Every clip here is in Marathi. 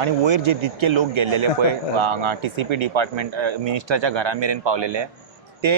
आणि वयर जे जितके लोक गेल्लेले पळय हांगा TCP डिपार्टमेंट मिनिस्टराच्या घरा मेरेन पावलेले ते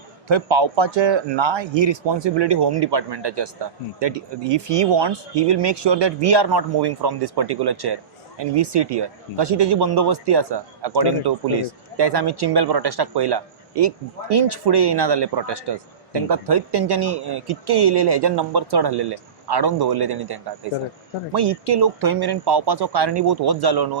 थंय पावपाचे ना ही रिस्पॉन्सिबिलिटी होम डिपार्टमेंटाची आसता that if he wants he will make sure that we are not moving from this particular chair and we sit here तशी त्याची बंदोबस्ती आसा अकॉर्डिंग टू पुलीस. त्याच आमी चिंबेल प्रोटेस्टाक पळयला 1 इंच फुडें येना जाल्ले प्रोटेस्टर्स तांकां थंयच तेंच्यांनी कितके येयलेले हेजे नंबर चड आहलेले आडोवन दवरले तेणी तांकां थंयसर. मग इतके लोक थंय मेरेन पावपाचो कारणीभूत होच जालो न्हू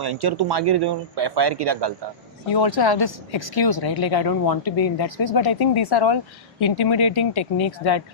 हेंचेर तूं मागीर घेवन FIR कित्याक घालता? You also have this excuse, right? Like, I don't want to be in that space, but I think these are all intimidating techniques that,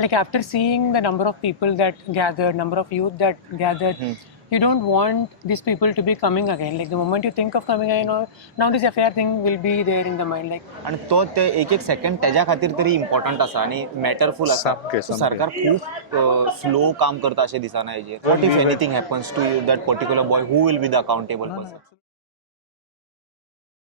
like, after seeing the number of people that gathered, number of youth that gathered, you don't want these people to be coming again. Like, the moment you think of coming again, now this FIR thing will be there in the mind. Like, आणि तो ते एक सेकंड त्याच्या खातीर तरी इम्पॉर्टंट आसा आणि मॅटरफूल आसा. सरकार खूप स्लो काम करता अशें दिसना हेजेर. What if anything happens to that particular boy who will be the accountable person?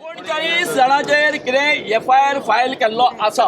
39 जणांचेर कितें FIR फायल केल्लो आसा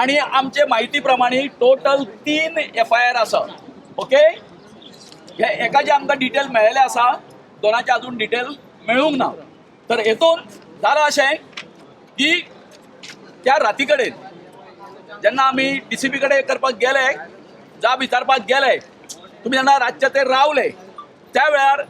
आणि आमचे म्हायती प्रमाणे टोटल 3 FIR आसा. ओके, हे एकाचे आमकां डिटेल मेळ्ळेले आसा, दोनाचे अजून डिटेल मेळूंक ना. तर हेतून जालां अशें की त्या राती कडेन जेन्ना आमी DCP कडेन करपाक गेले, जाब विचारपाक गेले, तुमी जेन्ना रातचे ते रावले त्या वेळार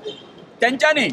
तेंच्यांनी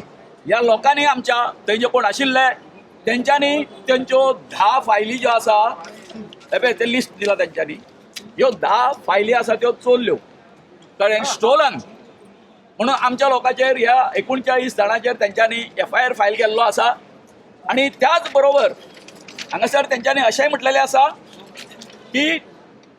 ह्या लोकांनी आमच्या थंय जे कोण आशिल्ले तेंच्यांनी तेंच्यो 10 फायली ज्यो आसा पळय ते लिस्ट दिला तेंच्यांनी. ह्यो 10 फायली आसा त्यो चोरल्यो, कळ्ळें, स्टोलन म्हणून आमच्या लोकांचेर ह्या 39 जाणांचेर तेंच्यांनी FIR फायल केल्लो आसा. आणि त्याच बरोबर हांगासर तेंच्यांनी अशेंय म्हटलेलें आसा की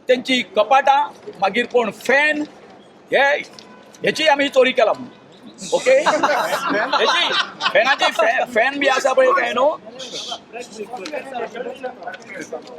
तेंची कपाटां मागीर कोण फॅन हेची आमी चोरी केला म्हणून. ओके, हेची फॅनाची फॅन बी आसा पळय काय न्हू.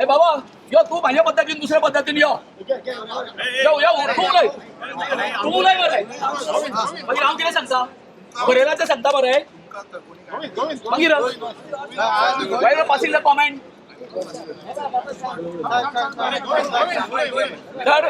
ए बाबा यो तूं म्हाज्या पद्दतीन दुसऱ्या पद्दतीन यो तूं उलय मरे. मागीर हांव कितें सांगता बरयला तें सांगता मरे. मागीर वायलो पासींग द कॉमेंट. तर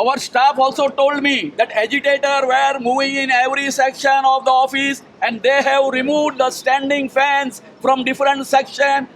our staff also told me that agitators were moving in every section of the office and they have removed the standing fans from different section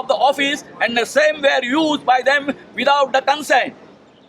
of the office and the same were used by them without the consent.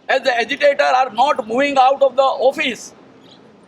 As the agitators are not moving out of the office,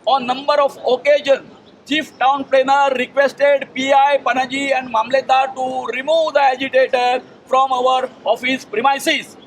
on number of occasions, Chief Town Planner requested PI Panaji and Mamletdar to remove the agitator from our office premises.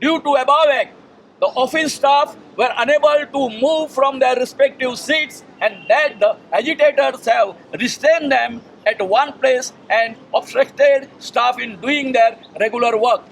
Due to above act, the office staff were unable to move from their respective seats and that the agitators have restrained them at one place and obstructed staff in doing their regular work.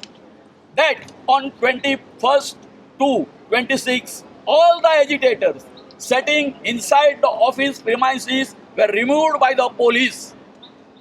That on 21st to 26th, all the agitators sitting inside the office premises were removed by the police.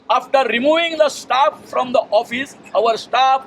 After removing the staff from the office, our staff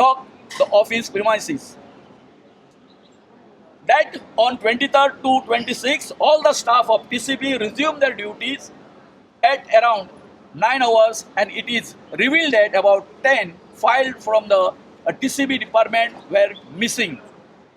locked the office premises. That on 23rd to 26th, all the staff of TCP resumed their duties at around 9 hours and it is revealed that about 10 filed from the TCP department were missing.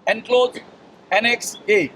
Enclosed Annex A.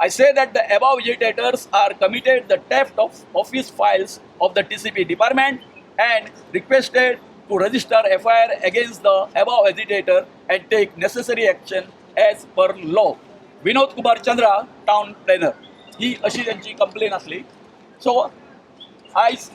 I say that the above agitators are committed the theft of office files of the TCP department and requested to register FIR against the above agitator and take necessary action as per law. Vinod Kumar Chandra, town planar, ही अशी त्यांची कंप्लेन असली. सो आयज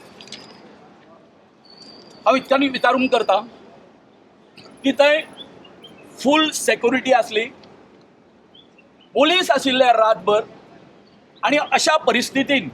हांव इतक्यानी विचारून करता की थंय फूल सेक्युरिटी असली, पोलीस आशिल्ले रातभर आणि अशा परिस्थितीन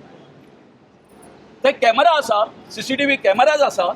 थंय कॅमेरा आसा, CCTV कॅमेराज आसा.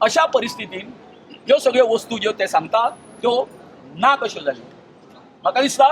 अशा परिस्थितीन ह्यो सगळ्यो वस्तू ज्यो ते सांगता त्यो ना कश्यो जाल्यो. म्हाका दिसता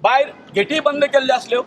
भायर गेटी बंद केल्ल्यो आसल्यो.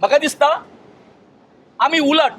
म्हाका दिसता आमी उलट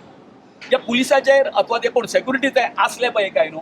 जे पुलिसाचेर अथवा ते कोण सेक्युरिटी ते आसले पळय काय न्हू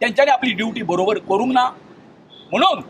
तेंच्यांनी आपली ड्युटी बरोबर करूंक ना म्हणून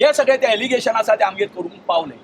हे सगळे ते एलिगेशन आसा ते आमगेर करूंक पावले.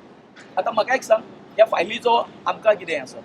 आतां म्हाका एक सांग, ह्या फायलीचो आमकां कितें आसा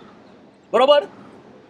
बरोबर,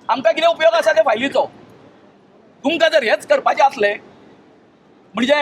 आमकां कितें उपयोग आसा त्या फायलीचो? तुमकां जर हेच करपाचें आसलें म्हणजे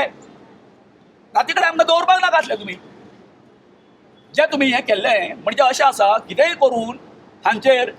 राती कडेन आमकां दवरपाक नाका आसलें तुमी जे तुमी हें केल्लें म्हणजे अशें आसा कितेंय करून हांचेर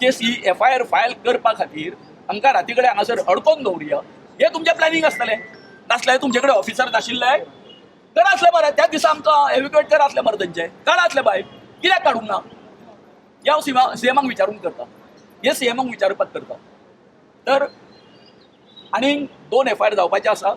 केसी FIR फायल करपा खातीर आमकां राती कडेन हांगासर अडकोवन दवरया हें तुमचें प्लॅनिंग आसतलें नासलें तुमचे कडेन ऑफिसर नाशिल्ले करा आसलें मरे त्या दिसा आमकां एव्हिक्युएट करा आसलें मरे तेंचे काडा आसलें भायर कित्याक काडूंक ना हें हांव CMाक विचारून करता हे CMाक विचारपाक करता तर आनीक 2 FIR जावपाचे आसा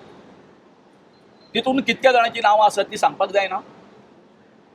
तितून कितक्या जाणांची नांवां आसात ती सांगपाक जायना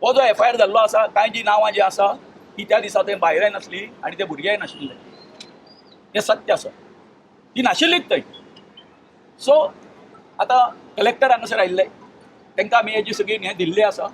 हो जो FIR जाल्लो आसा कांय जी नांवां जी आसा ती त्या दिसा ते भायरय नासली आनी ते भुरगेय नाशिल्ले हें सत्य आसा ती नाशिल्लीच थंय सो आतां कलेक्टर हांगासर आयिल्ले तांकां आमी हेजी सगळी हें दिल्लें आसा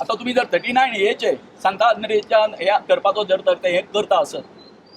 आतां तुमी जर 39 हेचे सांता आंद्रेच्यान हें करपाचो जर तर ते हें करता आसत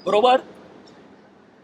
बरोबर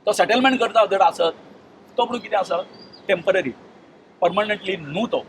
तो सेटलमेंट करता जर आसत तो म्हणून कितें आसा टेम्पररी परमनंटली न्हू तो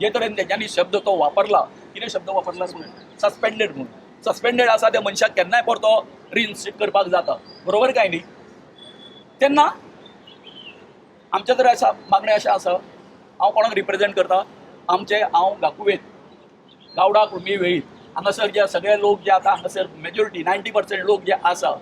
जे तरेन तेच्यांनी शब्द तो वापरला कितें शब्द वापरला सस्पेंडेड म्हणून सस्पेंडेड आसा त्या मनशाक केन्नाय परतो रिइन्स्टेट करपाक जाता बरोबर काय न्ही तेन्ना आमचे तर आसा मागणें अशें आसा हांव कोणाक रिप्रेझेंट करता आमचे हांव गाकुवेत गावडा कुळमी वेळीत हांगासर जे सगळे लोक जे आतां हांगासर मेजॉरिटी 90% लोक जे आसा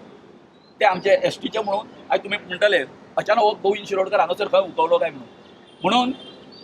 ते आमचे STचे म्हणून आयज तुमी म्हणटले अचानक हो गोविंद शिरोडकर हांगासर खंय उठवलो काय म्हणून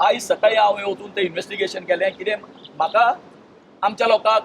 आयज सकाळी हांव वचून तें इन्व्हेस्टिगेशन केलें कितें म्हाका आमच्या लोकांक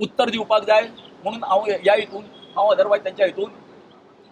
उत्तर दिवपाक जाय म्हणून हांव ह्या हितून हांव अदरवायज तेंच्या हितून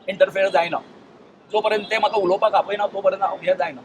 इंटरफेयर जायना जो पर्यंत ते म्हाका उलोवपाक आपयना तो पर्यंत हांव हें जायना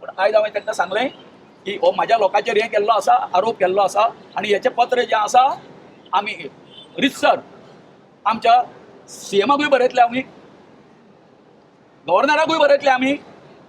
पूण आयज हांवें तांकां सांगलें की हो म्हाज्या लोकांचेर हें केल्लो आसा आरोप केल्लो आसा आनी हेचें पत्र जें आसा आमी रितसर आमच्या CMाकूय बरयतले आमी गव्हर्नराकूय बरयतले आमी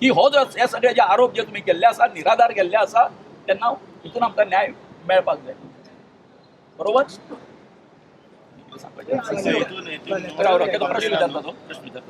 की हो जो हे सगळे जे आरोप जे तुमी केल्ले आसा निराधार केल्ले आसा तेन्ना हितून आमकां न्याय मेळपाक जाय बरोबर प्रश्न विचारता तो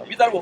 विचार गो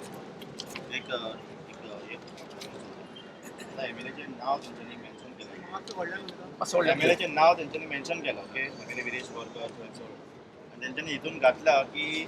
एमएलएचें नांव तेंच्यांनी मेन्शन केलां ओके एमएलए विरेश बोरकर आनी तेंच्यांनी हितून घातला की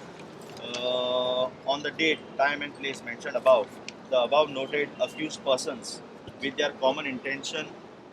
on the date time and place mentioned about the above noted accused persons with their common intention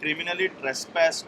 criminally trespassed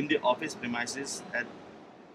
in the office premises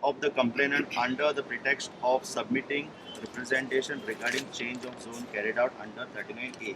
of the complainant under the pretext of submitting representation regarding change of zone carried out under 39A.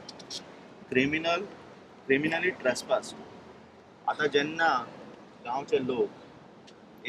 Criminally trespassed. आता जेन्ना गांवचे लोक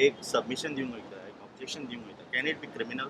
एक सबमिशन दिवंक वयता एक ऑब्जेक्शन दिवंक वयता can it be criminal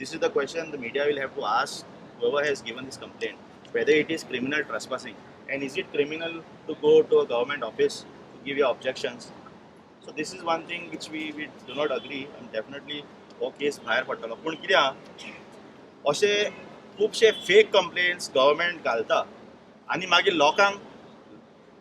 this is the question the media will have to ask whoever has given this complaint whether it is criminal trespassing and is it criminal to go to a government office to give your objections. So this is one thing which we do not agree and definitely हो केस भायर पडटलो पूण कित्याक अशे खुबशे फेक कंप्लेंट्स गव्हर्मेंट घालता आनी मागीर लोकांक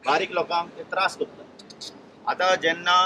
बारीक लोकांक ते त्रास करता आतां जेन्ना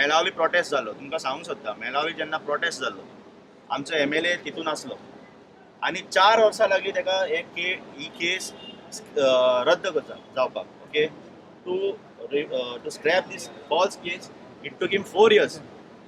मेलावली प्रोटेस्ट जालो तुमकां सांगूंक सोदता मेलावली जेन्ना प्रोटेस्ट जालो आमचो MLA तितून आसलो आनी 4 वर्सां लागली ताका ही केस रद्द करता जावपाक okay to scrap this false case it took him 4 years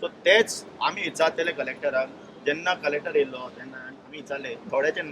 so तेच आमी विचारतले कलेक्टराक जेन्ना कलेक्टर येयल्लो तेन्ना आमी विचारले थोड्याचे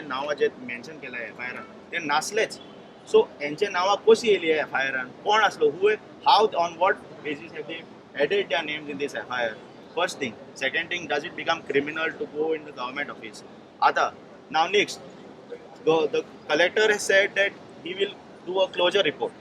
नांवां जे मेन्शन केल्या FIR ते नासलेच सो हेंचे नांवां कशी येयली FIR कोण आसलो how on what basis have they added their names in this FIR first thing second thing does it become criminal to go in the government office आता नाव next the collector has said that he will do a closure report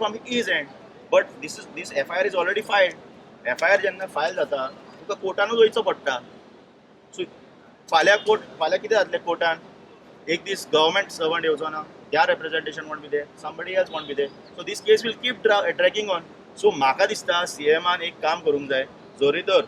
from his end but this FIR is already filed FIR जेन्ना फायल जाता तुका कोर्टानूच वयचो पडटा सो फाल्यां कितें जातलें कोर्टान एक दीस गव्हर्मेंट सर्वंट येवचो ना their representation won't be there somebody else won't be there so this case will keep dragging on so म्हाका दिसता CMान एक काम करूंक जाय जोरी तर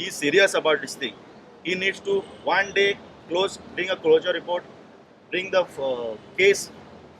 he is serious about this thing he needs to one day bring a closure report bring the case,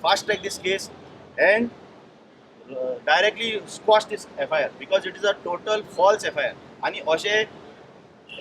fast track this case and directly squash this FIR because it is a total false FIR. आणि अशे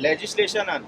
लेजिस्लेशनान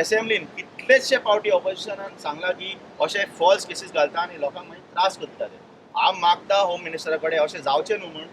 असेंब्लीन कितलेशे फावटी ऑपोजिशनान सांगला की अशे फॉल्स केसीस घालता आनी लोकांक मागीर त्रास करता ते हांव मागता होम मिनिस्टरा कडेन अशें जावचें न्हू म्हूण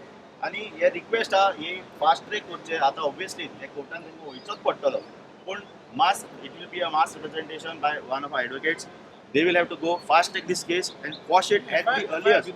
आनी हे रिक्वेस्ट आहा ही फास्ट ट्रॅक करचे आतां ऑब्वियसली हे कोर्टान तांकां वयचोच पडटलो पूण it will be a mass representation by one of advocates they will have to go fast take this case and quash it at the earliest.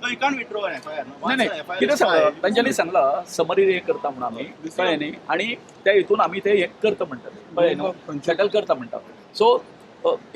No, you can't withdraw an FIR. No? नाही Once नाही the FIR कितें is सांगला filed, तांच्यांनी सांगला समरी हे करता म्हणून आमी कळ्ळें न्ही आणि त्या हितून आमी ते हे करता म्हणटात कळ्ळें न्हू सेटल करता म्हणटा सो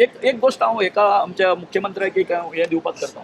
एक गोष्ट हांव एका आमच्या मुख्यमंत्र्याक एक हे दिवपाक करता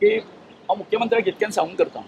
की हांव मुख्यमंत्र्याक इतक्यान सांगून करता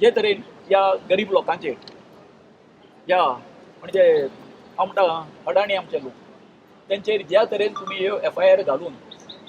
जे तरेन या गरीब लोकांचेर या म्हणजे हांव म्हणटा अडाणी आमचे लोक तेंचेर ज्या तरेन तुमी ह्यो FIR घालून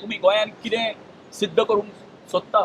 तुमी गोंयान कितें सिद्ध करूंक सोदता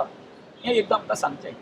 हें एकदां आमकां सांगचें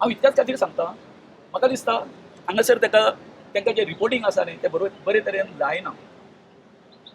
हांव इतल्याच खातीर सांगता म्हाका दिसता हांगासर तांकां जें रिपोर्टींग आसा न्ही तें बरे तरेन जायना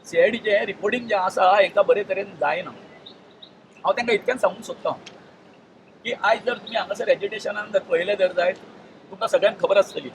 CIDचें रिपोर्टींग जें आसा हांकां बरे तरेन जायना हांव तांकां इतक्यान सांगूंक सोदतां की आयज जर तुमी हांगासर एज्युटेशनान जर पळयलें जर जायत तुमकां सगळ्यांक खबर आसतली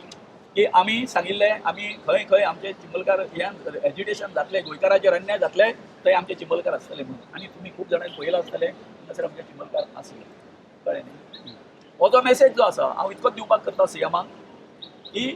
की आमी सांगिल्लें आमी खंय खंय आमचे चिंबलकार ह्यान एज्युटेशन जातलें गोंयकाराचेर अन्याय जातले थंय आमचे चिंबलकार आसतले म्हणून आनी तुमी खूब जाणांनी पळयलां आसतलें हांगासर आमचे चिंबलकार आसले कळ्ळें न्ही हो जो मेसेज जो आसा हांव इतकोच दिवपाक करता CMाक की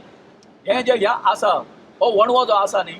हें जें ह्या आसा हो वणवो जो आसा न्ही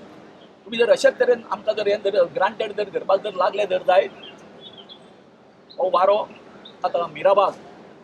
तुमी जर अशेच तरेन आमकां जर हें जर ग्रांटेड जर करपाक जर लागले जर जायत हो वारो आतां मिराबाग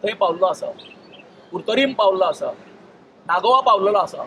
थंय पावल्लो आसा कुर्तोरीम पावल्लो आसा नागोवा पावलेलो आसा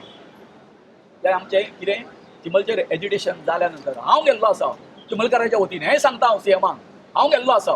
तें आमचें कितें चिंबलचेर एज्युटेशन जाल्या नंतर हांव गेल्लो आसा चिंबलकाराच्या वतीन हें सांगता हांव CMाक हांव गेल्लो आसा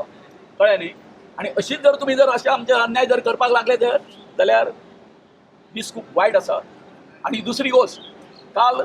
कळ्ळें न्ही आनी अशीच जर तुमी जर अशें आमचे अन्याय जर करपाक लागले जर जाल्यार दीस खूब वायट आसा आनी दुसरी गोश्ट काल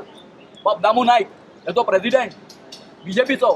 बाब दामू नायक हेजो प्रेसिडेंट BJPचो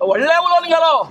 व्हडलें उलोवन गेलो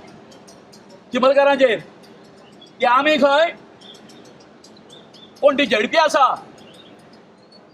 चिंबलकारांचेर की आमी खंय कोण ती झडपी आसा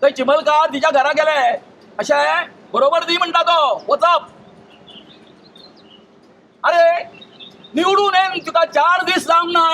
थंय चिंबलकार तिच्या घरा गेले अशें बरोबर दी म्हणटा तो वचप अरे निवडून येवन तुका 4 दीस जावंक ना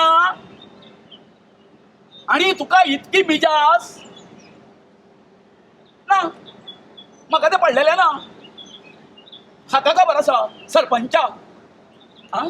आनी तुका इतकी मिजास ना म्हाका तें पडलेलें ना हाका खबर आसा सरपंचाक आं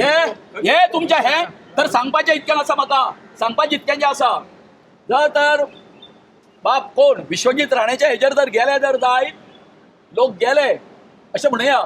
हे तुमच्या हे तर सांगपाचें इतकें आसा म्हाका सांगपाचें इतकें जें आसा जर तर बाप कोण विश्वजीत राणेच्या हेजेर जर गेले जर जायत लोक गेले अशें म्हणुया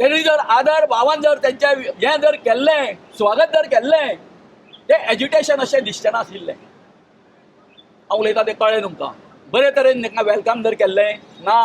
तेणी जर आदर भावान जर तेंचे हें जर केल्लें स्वागत जर केल्लें तें एज्युटेशन अशें दिसचें नाशिल्लें हांव उलयतां तें कळ्ळें तुमकां बरे तरेन तांकां वेलकम जर केल्लें ना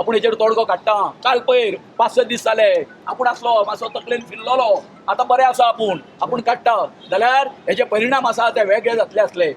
आपूण हेजेर तोडगो काडटा काल पयर 5-6 दीस जाले आपूण आसलो मातसो तकलेन फिरलोलो आतां बरें आसा आपूण काडटा जाल्यार हेजे परिणाम आसा ते वेगळे जातले आसले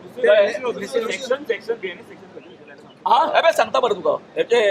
हां हे सांगता बरें तुका हेचे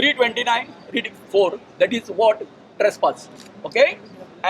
329 that is what trespass okay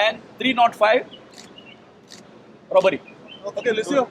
and 305 robbery okay लिसियो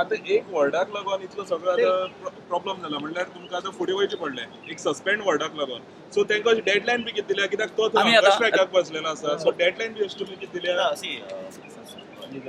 आता एक वर्डाक लागून इतलो सगळो आता प्रॉब्लेम जाला म्हणल्यार तुमकां आता फुडें वयचें पडलें एक सस्पेंड वर्डाक लागून सो तांकां डेडलायन बी कितें दिल्या कित्याक तो स्ट्रायकाक बसलेलो आसा सो डेडलायन बी अशी तुमी कितें दिल्या see, we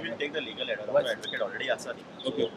will take the legal advice. Advocate already asked. Okay.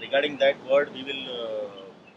Regarding that word, we will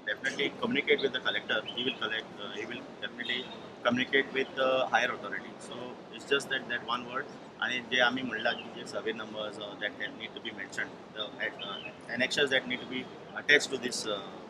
definitely communicate with the collector. He will definitely communicate with the higher authority. So it's just that one word. And जे आम्ही म्हणला की जे सर्वे numbers that need to be mentioned, the annexures that need to be attached to this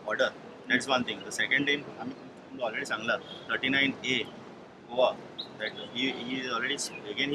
order. That's one thing. The second thing, आम्ही already सांगला 39A Goa. That he is already again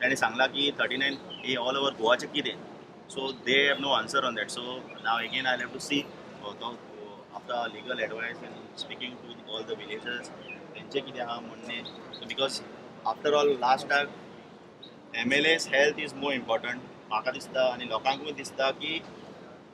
त्याने सांगला की 39A all over गोवाचे कितें. So they have no answer on that. So now again I'll have to see after legal advice and speaking to all the villagers त्यांचे कितें आहा म्हणणे because after all last time MLA's health is more important म्हाका दिसता आनी लोकांकूय दिसता की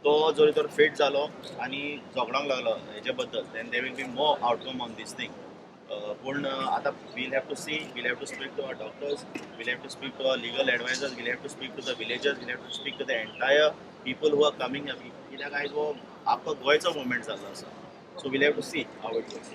तो जरी तर फिट जालो आनी झगडोंक लागलो हेजे बद्दल then they will be more outcome on this thing पूण आतां will have to see will have to speak to our doctors will have to speak to our legal advisers will have to speak to the villagers will have to speak to the entire people who are coming कित्याक आयज हो आख्खो गोंयचो मुवमेंट जाल्लो आसा so will have to see how it works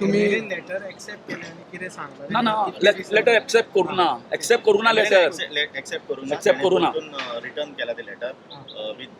तुम्ही लेटर एक्सेप्ट केले आणि किती सांगता ना लेटर एक्सेप्ट करू ना लेटर एक्सेप्ट करू ना रिटर्न केला ते letter with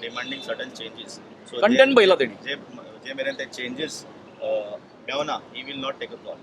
demanding certain changes so content पळयला तेणी जे मेरेन ते चेंजेस मेवना he will not take a call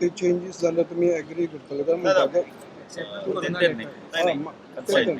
ते चेंजेस जाले तुम्ही एग्री करतले का नाही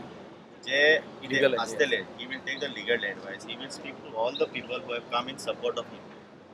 जे कितें आसतले he will take the legal advice, he will speak to all the people who have come in support of him.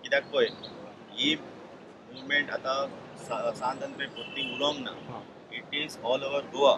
कित्याक पळय ही मुवमेंट आतां सांत पोत्ती उलोवंक ना, it is all over Goa.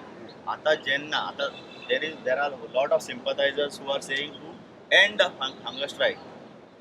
आतां जेन्ना आतां there are a lot of sympathizers who are saying to end the hunger strike.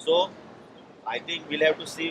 So I think we'll have to see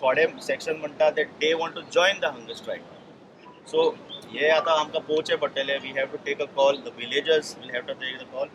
थोडे सेक्शन म्हणटा that they want to join the hunger strike. So हे आतां आमकां पोवचें पडटलें. We have to take a call. The villagers will have to take the call.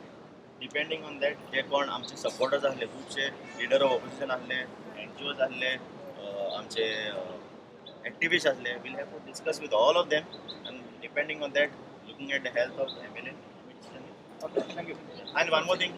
Depending on that, जे कोण आमचे सपोर्टर्स आसले, खुबशे लीडर ऑफ ऑपोजिशन आसले, NGOs आसले, आमचे एक्टिविस्ट आसले, we'll have to discuss with all of them, and depending on that, looking at the health of MLA. And one more thing,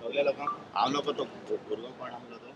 सगळ्या लोकांक हांव नको तो भुरगो कोण आसलो तो,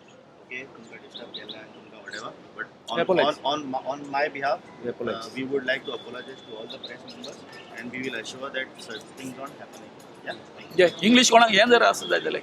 ओके, तुमकां डिस्टर्ब केला आनी तुमकां whatever, but on my behalf, we would like to apologize to all the press members, and we will assure that such things don't happen again. Yeah, thank you. English कोणाक हें जर आसत जाय जाल्यार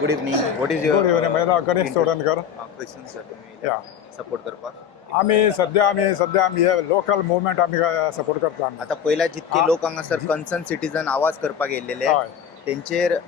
good evening. What is your good evening. Ganesh Chodankar. Question sir तुम्ही या सपोर्ट करपाक? आमी सध्या आमी हे लोकल मुवमेंट आमी सपोर्ट करता. आता पहिला जितके लोक हांगासर कन्सर्न सिटीजन आवाज करपाक येयलेले हय. तेंचेर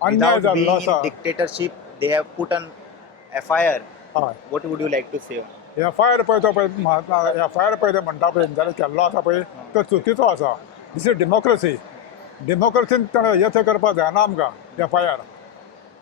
अन्याय जाल्लो आसा. Dictatorship they have put on FIR. हय. What would you like to say? FIR पळय तो पळय FIR पळय ते म्हणटा पळय तेंच्यानी केल्लो आसा पळय तो चुकीचो आसा. दिस इज डेमोक्रेसी. डेमोक्रेसीन हे थंय करपाक जायना आमकां FIR.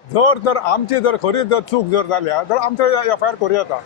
जर आमची जर खरी जर चूक जर जाल्या तर आमचे FIR करूं येता.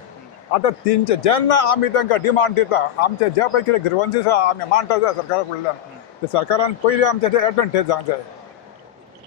आतां तेंचे जेन्ना आमी तांकां डिमांड दिता, आमचे जे पळय कितें ग्रिवन्सीस आहा आमी मांडटा जाय सरकारा फुडल्यान, ते सरकारान पयलीं आमचे ते एटेंड थंय जावंक जाय.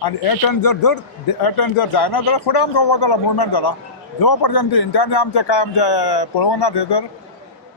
आनी एटेंड जर जायना जाल्यार फुडें आमकां वचला मुवमेंट जाला. जो पर्यंत हेंच्यांनी आमचे काय आमचे पळोवंक ना थंयसर,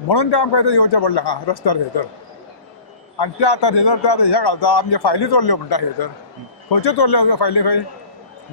म्हणून ते आमकां थंय येवचें पडलें आहा रस्त्यार थंयसर. आनी ते आतां थंयसर ते हे घालता आमचे फायली तोडल्यो म्हणटा थंयसर. खंयच्यो तोडल्यो फायली खंय?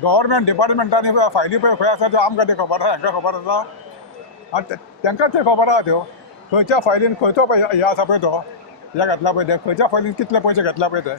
गव्हर्मेंट डिपार्टमेंटांनी फायली पळय खंय आसा त्यो आमकां ते खबर आसा, हांकां खबर आसा. आनी तांकांच ते खबर आहा त्यो खंयच्या फायलीन खंयचो हे आसा पळय तो हे घेतला पळय ते खंयच्या फायलीन कितले पयशे घेतला पळय ते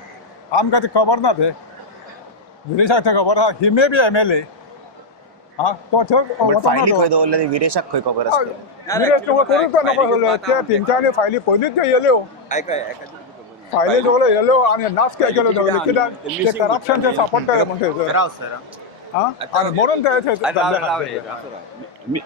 आमकां ते खबर ना. ते विरेशाक ते खबर आहा. ही मे बी MLA. तो फायली खंय दवरल्या विरेशाक खंय खबर आसता? विरेश करूंक नको. ते तेंच्यांनी फायली पयलींच त्यो येयल्यो, फायली सगळ्यो येयल्यो आनी नाच केल्यो दवरल्यो. कित्याक ते करप्शन ते सापडटले म्हण थंयसर. सर आनी म्हणून ते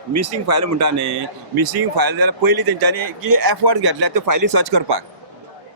मिसींग फायल म्हणटा न्ही, मिसींग फायल जाल्यार पयलीं तेंच्यांनी कितें एफर्ट घेतल्या त्यो फायली सर्च करपाक.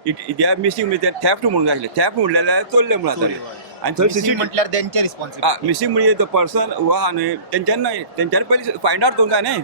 दे आर मिसींग थेफ्ट म्हणूंक जाय आसलें. थेफ्ट म्हणलें जाल्यार चल्लें म्हणून जातालें. आनी थंय CCTV म्हटल्यार तेंचे रिस्पॉन्सिबिलिटी. मिसींग म्हणजे तो पर्सन वो आहा न्ही तेंच्यांनी पयलीं फायंड आउट करूंक जाय न्ही.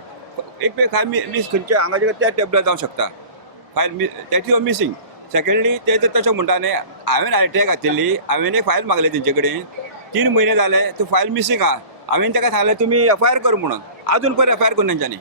एक फायल मिस खंयच्या हांगाचे त्या टेबलार जावंक शकता file that is missing. Secondly ते तशें म्हणटा न्ही, हांवें RTI घातिल्ली, हांवें एक फायल मागली तेंचे कडेन, 3 म्हयने जाले तो फायल मिसींग आहा. हांवें ताका सांगलें तुमी FIR कर म्हणून, अजून पयर FIR करून तेंच्यांनी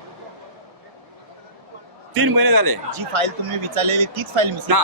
3 म्हयने जाले. जी फायल तुम्ही विचारलेली तीच फायल मिसिंग ना.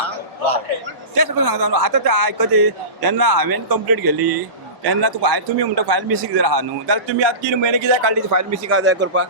तेच सांगता न्हू. आतां ते आयकते तेन्ना हांवें कंप्लेंट केली तेन्ना तुमी म्हणटा फायल मिसींग जर आहा न्हू जाल्यार तुमी आतां 3 म्हयने कित्याक काडली फायल मिसींग आहा जाय करपाक?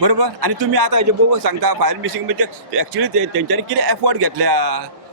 बरोबर. आनी तुमी आतां हेजे बोगस सांगता फायल मिसींग म्हणजे एक्चुली तेंच्यांनी कितें एफर्ट घेतल्या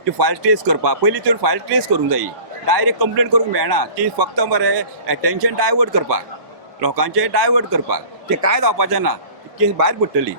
ती फायल ट्रेस करपाक. पयलीं तर फायल ट्रेस करूंक जायी, डायरेक्ट कंप्लेंट करूंक मेळना. ती फक्त मरे एटेन्शन डायवर्ट करपाक, लोकांचें डायवर्ट करपाक. ते कांय जावपाचें ना. केस भायर पडटली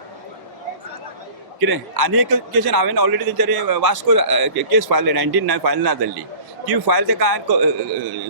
कितें. आनी एक केसीन हांवें ऑलरेडी तेंचेर वास्को केस फायल 19 फायल ना जाल्ली. ती फायल तेका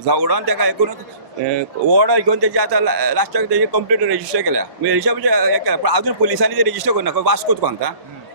जावडावन तेका हें करून ऑर्डर घेवन तेजे आतां लास्टाक तेजी कंप्लीट रेजिस्टर केल्या. रेजिस्टर म्हणजे हें केल्या पूण अजून पुलिसांनी ते रेजिस्टर करूं नाका. वास्कोच सांगता.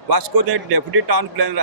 वास्को ते डेप्युटी टावन प्लॅन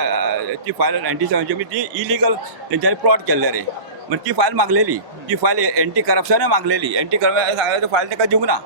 ती फायल 97 म्हणजे ती इलिगल तेंच्यांनी प्लॉट केल्ले रे. म्हणजे ती फायल मागलेली. ती फायल एंटी करप्शनय मागलेली. एंटी करप्शन सांगल्यार फायल तेका दिवंक ना.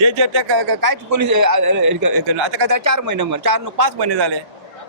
तेजेर ते कांयच पुलीस आतां काय 4 म्हयने 4 न्हू 5 म्हयने जाले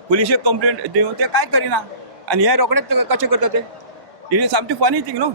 पुलिशेक कंप्लेंट दिवन ते कांय करिना. आनी हे रोखडेच कशें करता ते? इट इज सामकी फनी थिंग न्हू.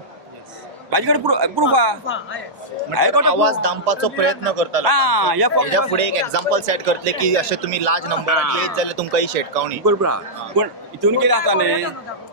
म्हाजे कडेन प्रूफ आहा. आवाज दामपाचो प्रयत्न करतालो. हेच्या फुडें एक एक्झाम्पल सेट करतले की अशें तुमी लार्ज नंबरान येत जाल्यार तुमकां ही शेटकावणी. बरोबर आहा. पूण हितून कितें आसा न्ही,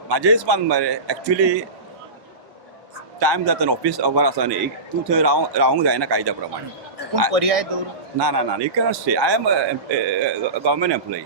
म्हाजे हिसपान मरे एक्चुली टायम जाता न्हू, ऑफीस अवर आसा न्ही, तूं थंय रावूंक जायना कायद्या प्रमाणे. पर्याय दवर ना you cannot stay. I am government employee.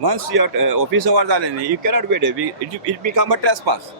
Once your office hour जालें न्ही you cannot wait. It become a trespass.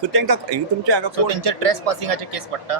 So तांकां तुमच्या हांगा सो तेंचे ट्रेस पासिंगाचे केस पडटा.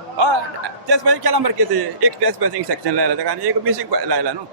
ट्रेसपासिंग केला मरे केस. एक ट्रेसपासिंग सेक्शन लायला ताका आनी एक मिसींग लायला न्हू.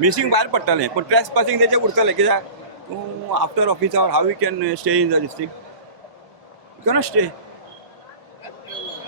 मिसींग भायर पडटलें पूण ट्रेसपासिंग तेजें उरतलें. कित्याक after office hour how you can stay in the this thing you cannot stay.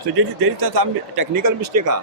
So there is some technical mistake आहा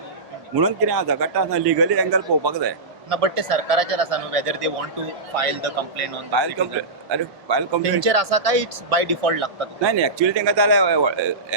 म्हणून कितें आहा झगडटा आसतना लिगली एंगल पळोवपाक जाय. ना बट ते सरकाराचेर आसा न्हू whether they want to file the complain on file complaint अरे फायल कंप्लेंट तेंचेर आसा काय इट्स बाय डिफॉल्ट लागता नाही नाही ॲक्च्युली तांकां जाल्यार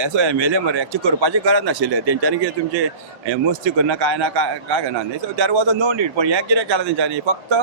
एसो MLA मरे ॲक्च्युली करपाची गरज नाशिल्लें तेंच्यांनी कितें तुमचे मस्ती करना काय ना काय करना न्ही. So there was a no need. पण हें कितें केलां तेंच्यांनी फक्त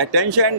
एटेन्शन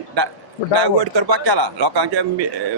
डायवर्ट करपाक केला लोकांचे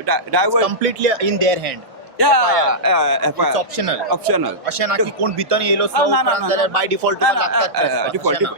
divert completely in their hand. It's optional. Optional अशें ना की कोण भितर येयलो ना, ना, ना, ना. जाल्यार बाय डिफॉल्ट लागतात.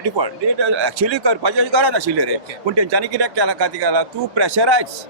डिफॉल्ट ॲक्च्युली करपाची गरज नाशिल्ली रे. पूण तेंच्यांनी कित्याक केला काय केला तू pressurise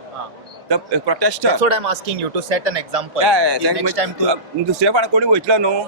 the protester. That's what I'm asking you to set an example. Next time to दुसऱ्या फावट कोणी वयतलो न्हू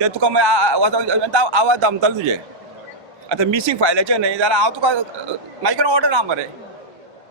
ते तुका मागीर आवाज जमतालो तुजे. आतां मिसींग फायलाचें न्ही जाल्यार हांव तुका म्हाजे कडेन ऑर्डर आहा मरे.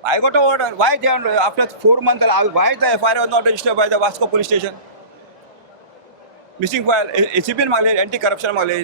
I got an order. Why they after 4 months? Why the FIR was not registered by the Vasco police station? Missing file. ACP मागले एंटी करप्शन मागले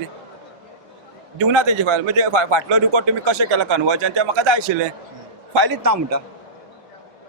दिवना तेंची फायल. म्हणजे फाटलो रिकॉर्ड तुम्ही कशें केला कन्वर्जन तें म्हाका जाय आशिल्लें. फायलीच ना म्हणटा.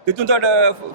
तितून तो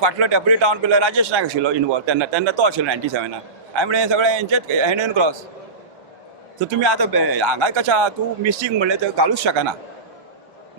फाटलो डेप्युटी टावन प्लॅनर राजेश नायक आशिल्लो इनवॉल्व तेन्ना तो आशिल्लो 97. हांवें म्हणलें सगळें हेंचेच हँड एंड क्रॉस. सो तुमी आतां हांगा कशें आहा तूं मिसींग म्हणलें तें घालूच शकना.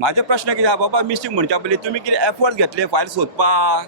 माझे प्रश्न कितें आहा बाबा मिसींग म्हणच्या पयलीं तुमी कितें एफर्ट घेतले फायल सोदपाक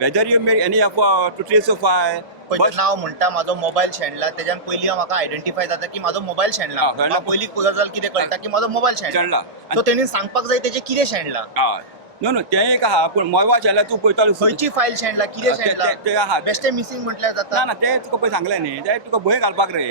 whether you make any effort to trace a file. पयलीं नांव म्हणटा म्हाजो मोबायल शेणला तेज्यान पयलीं म्हाका आयडेंटिफाय जाता की म्हाजो मोबायल शेणला. म्हाका पयलीं गजाल कितें कळटा की म्हाजो मोबायल शेणला. सो तेणी सांगपाक जाय तेजें कितें शेणला. हय नो नो तें एक आहा पूण मोबायल शेणल्यार तूं पळयतालो खंयची फायल शेणला कितें शेणला ते आहा बेश्टें मिसींग म्हटल्यार ना जाता. ना तें तुका पळय सांगलें न्ही तें तुका भंय घालपाक रे.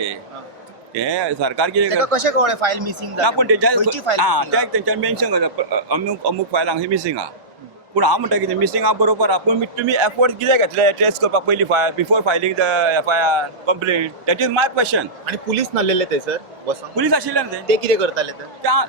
तें सरकार कितें तेका कशें कळ्ळें फायल मिसींग ना पूण तेच्या खंयची फायल तें तेंच्यानी मेन्शन करता अमूक फायल हांगा मिसींग आहा. पूण हांव म्हणटा कितें मिसींग आहा बरोबर आहा पूण तुमी एफर्ट कितें घेतले ट्रेस करपाक पयलीं file before filing the FIR complaint. That is my question. आनी पुलीस नासलेले थंयसर बसून पुलीस आशिल्ले न्ही ते कितें करताले तर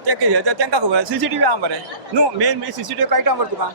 ते कितें तांकां खबर CCTV आहा मरे न्हू मेन CCTV कळटा मरे तुका.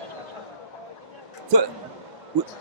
सो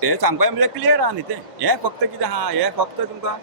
हें सांगपाचें म्हणजे क्लियर आहा न्ही तें. हें फक्त कितें आहा हें फक्त तुमकां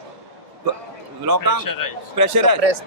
लोकांक प्रेशरायज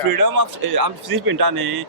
फ्रीडम ऑफ स्पीच म्हणटा न्ही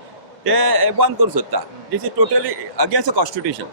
ते बंद करूंक सोदता. This is totally against the constitution.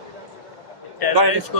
Terrorist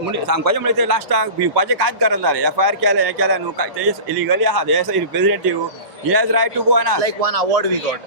म्हणजे सांगपाचें म्हणजे ते लास्टाक भिवपाचें कांयच गरज ना रे. FIR केलें हें केलें न्हू ते इलिगली आहा हे representative he has right to go and like one award we got.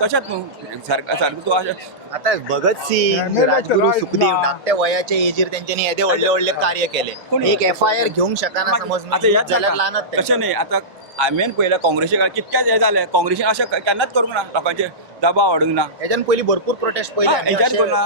तशेंच न्हू सारको तूं आता भगत सिंग राजगुरू सुखदेव धाकट्या वयाच्या एजीर तेंच्यांनी येदे व्हडले व्हडले कार्य केले. एक FIR घेवंक शकना समज जाल्यार लानत ते. तशें न्ही आतां हांवें पयलें काँग्रेसी कितकेच हें जालें काँग्रेसीन अशें केन्नाच करूंक ना लोकांचेर दबाव हाडूंक ना. हेच्यान पयलीं भरपूर प्रोटेस्ट हेच्यात करना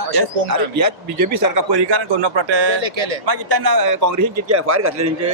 ह्याच BJP सरकार परिकारान करना प्रोटेस्ट केले. मागीर तेन्ना काँग्रेसीन कितके FIR घातले तेंचे.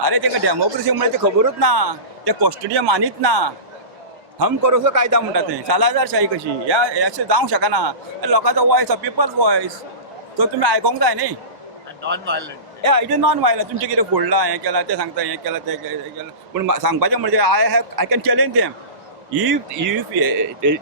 अरे तेंकां डेमोक्रेसी म्हणजे ते खबरूच ना ते कॉन्स्टिट्यूशन मानीत ना. हम करोसो कायदा म्हणटा तें सालाजारशाही कशी ह्या अशें जावंक शकना. लोकांचो वॉयस पिपल्स वॉयस तो तुमी आयकोंक जाय न्ही. Non violent. It is non violent. तुमचें कितें फोडलां हें केलां तें सांगता हें केलां तें केलां पूण सांगपाचें म्हणजे I can challenge them if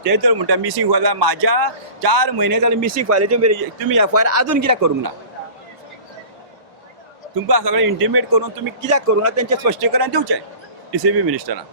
ते जर म्हणटा मिसींग फायल म्हाज्या 4 म्हयने जाले मिसींग फायलीचे तुमी FIR आजून कित्याक करूंक ना. तुमकां सगळें इंटिमेट करून तुमी कित्याक करूंक ना तेंचें स्पश्टीकरण दिवचें DCP मिनिस्टरान.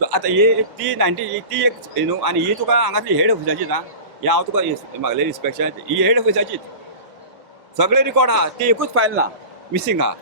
आतां ती एक न्हू आनी ही तुका हांगातली हेड ऑफिसाची ना हे हांव तुका मागलें इन्स्पेक्शन ही हेड ऑफिसाचीच सगळे रिकॉर्ड आहा ती एकूच फायल ना मिसींग आहा.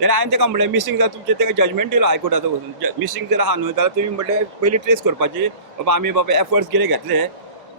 जाल्यार हांवें ताका म्हणलें मिसींग जर तुमचें ताका जजमेंट दिलो हायकोर्टाचो वचून मिसींग जर आहा न्हू जाल्यार तुमी म्हणलें पयलीं ट्रेस करपाची बाबा आमी बाबा एफर्ट्स कितें घेतले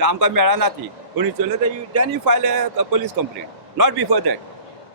आमकां मेळना ती कोणी चलले then you file police complaint not before that.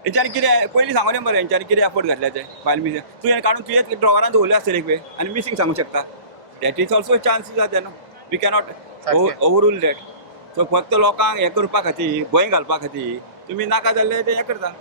हेंच्यांनी कितें पयलीं सांगलें मरे हेंच्यांनी कितें एफर्ट घातले ते फायल मिसींग तुवें काडून तुवें ड्रॉवरान दवरलें आसतलें एक वेळ आनी मिसींग सांगूंक शकता. दॅट इज ऑल्सो चान्सीस आहा तेन्ना we cannot overrule that. So फक्त लोकांक हें करपा खातीर भंय घालपा खातीर तुमी नाका जाल्ले तें हें करता.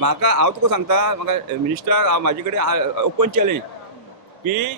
म्हाका हांव तुका सांगता म्हाका मिनिस्टराक हांव म्हाजे कडेन ओपन चॅलेंज की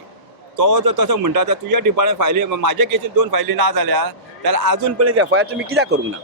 तो जर तसो म्हणटा तर तुज्या डिपार्टमेंट फायली म्हाज्या केसीन 2 फायली ना जाल्यार आजून पयलीं FIR तुमी कित्याक करूंक ना.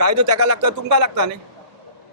कायदो ताका लागता तुमकां लागता न्ही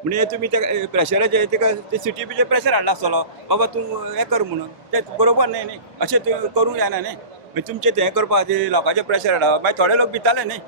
म्हणजे तुमी ते प्रेशराचेर ताका ते CTPचेर प्रेशर हाडला आसतलो बाबा तूं हें कर म्हणून तें बरोबर न्ही अशें तुवें करूंक जायना न्ही. मागीर तुमचें तें करपा खातीर लोकांचेर प्रेशर हाडप मागीर थोडे लोक भिताले न्ही.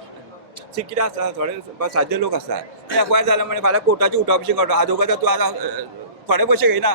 कितें आसा थोडे सादे लोक आसा ते FIR जाले म्हणजे फाल्यां कोर्टाची उठोवपाची काडटा आजोगाद तूं आतां थोडे पयशे घेयना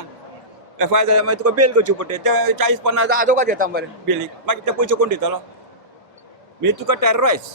FIR जाल्यार मागीर तुका बेल करची पडटा ते 40-50 आजोगाद येता मरे बेलीक मागीर ते पयशे कोण दितलो. म्हणजे तुका टेररायज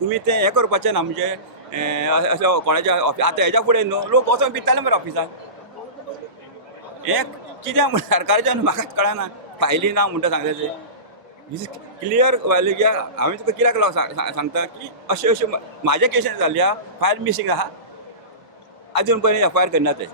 तुम्ही ते हें करपाचें ना म्हणजे असो कोणाच्या आतां हेज्या फुडें न्हू लोक वचोन भिताले मरे ऑफिसान हें कित्याक म्हण सरकाराच्यान म्हाकाच कळना फायली ना म्हणटा सांगता ते दीस क्लियर हांवें तुका कित्याक सांगता की अशें अशें म्हाज्या केसीन जाल्ल्या फायल मिसींग आहा अजून पर्यंत एफआयआर करना ते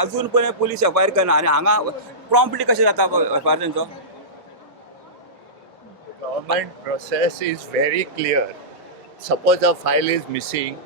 अजून पर्यंत पुलीस एफआयआर करना आनी हांगा प्रॉम्प्टली कशें जाता एफआयआर तेंचो Government process is very clear. Suppose a file is missing,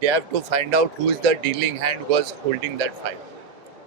they have to find out who is the dealing hand who was holding that file.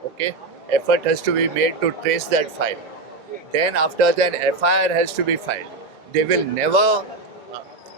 Okay? Effort has to be made to trace that file. Then after that, FIR has to be filed. They will never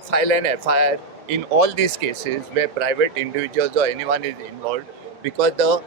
file an FIR in all these cases where private individuals or anyone is involved because the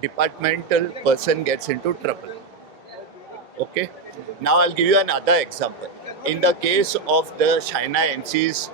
departmental person gets into trouble. Okay? Now I'll give you another example. In the case of the China NC's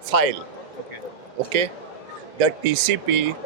file, okay, the TCP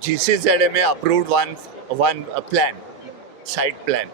GCZMA approved one plan, site plan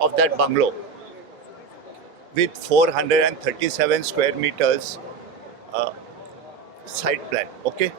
of that bungalow with 437 square meters site plan, okay,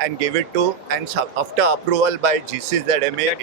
and gave it to, and after approval by GCZMA,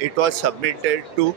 it was submitted to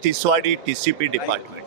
Tiswadi TCP department.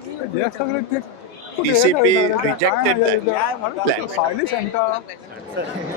TCP rejected that plan.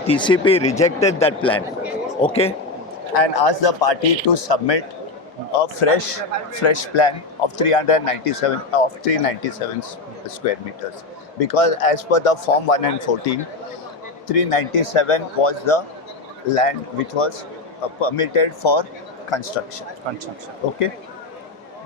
TCP rejected that plan, okay, and asked the party to submit a fresh plan of 397 square meters, because as per the form 1 and 14, 397 was the land which was permitted for construction, okay,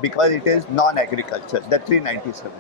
because it is non-agriculture, the 397,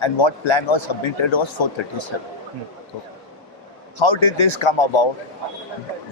and what plan was submitted was 437. How did this come about?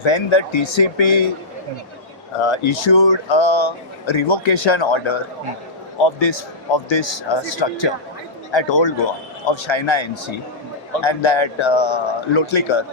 When the TCP issued a revocation order of this structure at Old Goa of China NC and that Lotlikar,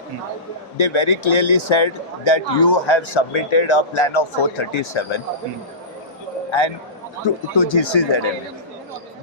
they very clearly said that you have submitted a plan of 437 and to GCZMA,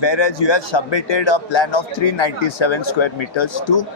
whereas you have submitted a plan of 397 square meters to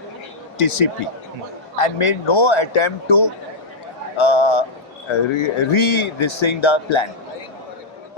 TCP and made no attempt to re-listing the plan.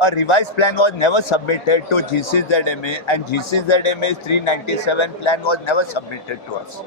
A revised plan was never submitted to GCZMA, and GCZMA's 397 plan was never submitted to us.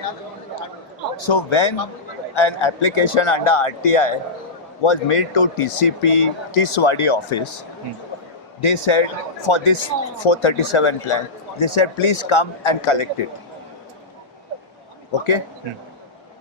So when an application under RTI was made to TCP Tiswadi office, they said for this 437 plan, they said please come and collect it. Okay?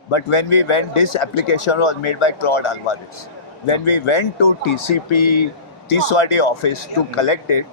But when we went, this application was made by Claude Alvarez. When we went to TCP Tiswadi office to collect it,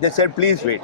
they said please wait.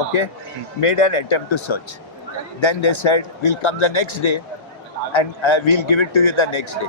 Okay? Made an attempt to search. Then they said we'll come the next day and we'll give it to you the next day.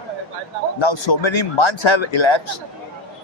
Now so many months have elapsed,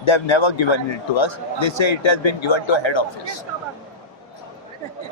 they have never given it to us. They say it has been given to head office.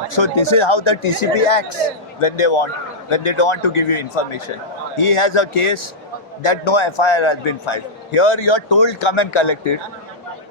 So this is how the TCP acts when they don't want to give you information. He has a case that no FIR has been filed. Here you are told come and collect it,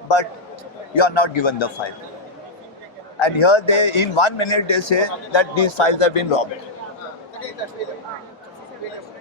but you are not given the file. And here they, in 1 minute, they say that these files have been robbed.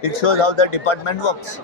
It shows how the department works.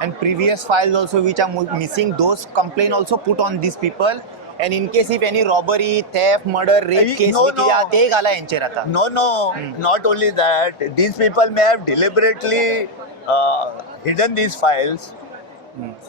And previous files also which are missing, those complaint also put on these people. And in case if any robbery, theft, murder, rape case, No. Not only that, these people may have deliberately hidden these files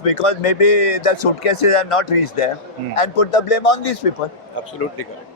because maybe the suitcases have not reached there and put the blame on these people. Absolutely correct.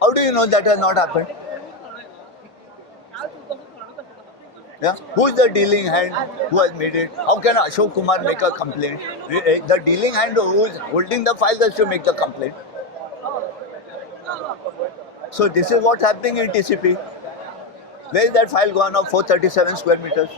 How do you know that has not happened? Yeah? Who is the dealing hand who has made it? How can Ashok Kumar make a complaint? The dealing hand who is holding the files has to make the complaint. So this is what's happening in TCP. Where is that file gone of 437 square meters?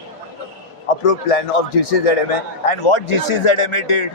Approved plan of GCZMA. And what GCZMA did,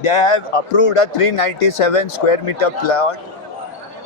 they have approved a 397 square meter plan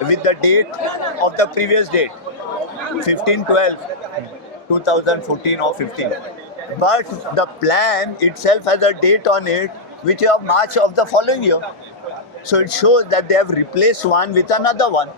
with the date of the previous date, 15/12/2014 or 15. But the plan itself has a date on it, which is of March of the following year. So it shows that they have replaced one with another one.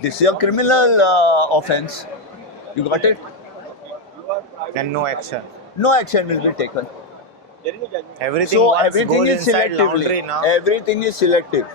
This is a criminal offense. You got it? And no action. No action will be taken. Everything So once everything goes is inside selective. laundry now. Everything is selective.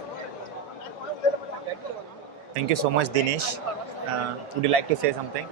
Thank you so much, Dinesh. Would you like to say something?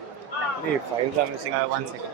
files are missing. 1 second.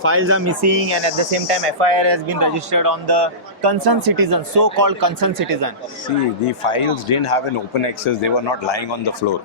Files are missing, and at the same time, FIR has been registered on the concerned citizen, so-called concerned citizen. See, the files didn't have an open access. They were not lying on the floor.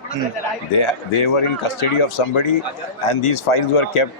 They were in custody of somebody, and these files were kept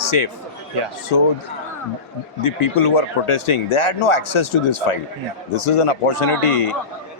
safe. Yeah. So the people who are protesting, they had no access to this file. This is an opportunity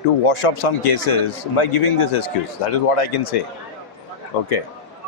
to wash up some cases by giving this excuse. That is what I can say. Okay.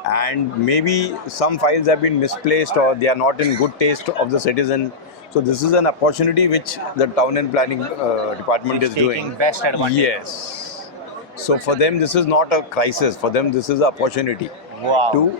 And maybe some files have been misplaced or they are not in good taste of the citizen. So this is an opportunity which the town and planning department is doing. Taking best advantage. Yes. So for them, this is not a crisis. For them, this is an opportunity Wow.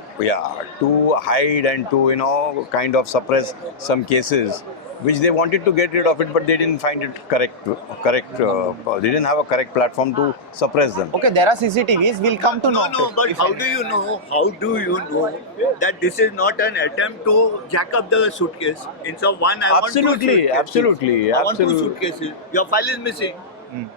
to hide and to kind of suppress some cases which they wanted to get rid of it, but they didn't find it correct. They didn't have a correct platform to suppress them. Okay, there are CCTVs. We'll come to know. No, but how do you know? How do you know that this is not an attempt to jack up the suitcase? Instead of one, I want two Absolutely, suitcases. absolutely, I want two absolutely. suitcases. Your file is missing.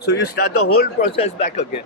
So you start the whole process back again.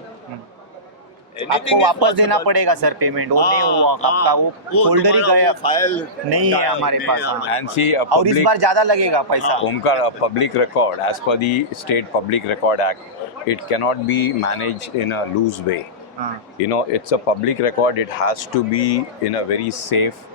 आपको Anything is वापस देना possible. पड़ेगा सर पेमेंट वो नहीं हुआ आपका वो फोल्डर ही तुम्हारा गया वो फाइल नहीं है हमारे पास हाँ। And see, a और इस public, बार ज्यादा लगेगा पैसा Omkar, a public record, as per the State Public Record Act, it cannot be managed in a loose way. हाँ। It's a public record. It has to be in a very safe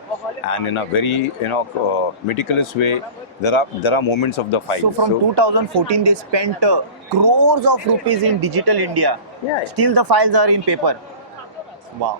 and in a very, meticulous way. There are moments of the file. So from 2014 they spent crores of rupees in digital India. Yeah. Still the files are in paper. Wow.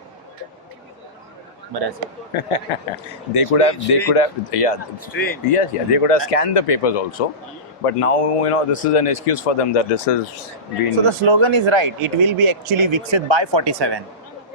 बरं. they could have, yeah, Strange. yes, yeah, they could have scanned the papers also. But now, this is an excuse for them that this has been. So the slogan is right. It will be actually Viksit by 47.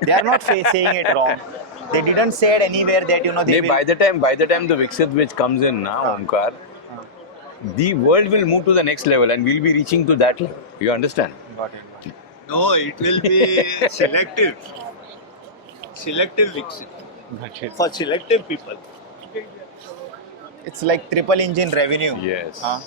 They are not saying it wrong. They didn't say it anywhere that they will. by the time the Viksit which comes in now, Omkar, the world will move to the next level and we'll be reaching to that level. You understand? Got it. No, it will be selective. Selective Viksit. Got it. For selective people. It's like triple engine revenue. Yes. हाँ.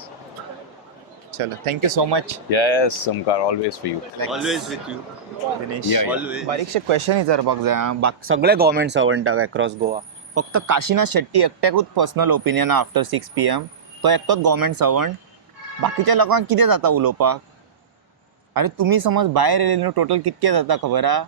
चलो, thank you so much. Yes, Omkar, always for you. Always with you. Dinesh. Yeah, yeah. Always. बारीकशे क्वेश्चन विचारपाक जाय हां. सगळे गव्हर्मेंट सर्वंटाक अक्रॉस गोवा फक्त काशीनाथ शेट्टी एकट्याकूच पर्सनल ओपिनियन आफ्टर 6 PM तो एकटोच गव्हर्मेंट सर्वंट बाकीच्या लोकांक कितें जाता उलोवपाक अरे तुमी समज भायर येयले न्हू टोटल कितके जाता खबर आहा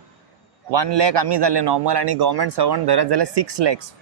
1 lakh आमी जाले नॉर्मल आणि गव्हर्मेंट सर्वंट धरत जाल्यार 6 lakhs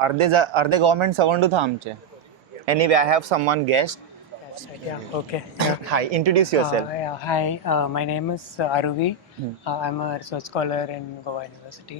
अर्धे गव्हर्मेंट सर्वंटूच आहा आमचे anyway I have someone guest Yeah, okay. High introduce yourself Hi, my name is Aruvi. I'm a research scholar in Goa University.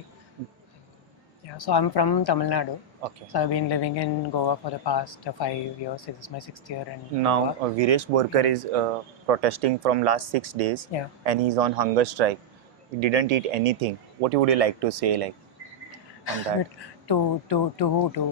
Yeah, so I'm from Tamil Nadu. Okay. So I've been living in Goa for the past 5 years. This is my 6th year in Now, Goa. Viresh Borkar is protesting from last 6 days, Yeah. and he's on hunger strike. He didn't eat anything. What would you like to say, on that? To who?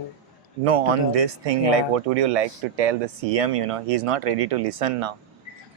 No, To on the- this thing, yeah. what would you like to tell the CM? He's not ready to listen now.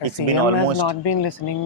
The It's been CM has almost not been listening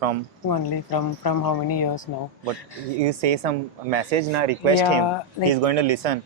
from. only from how many years now? But you say some message now. Request Yeah, him. He's going to listen.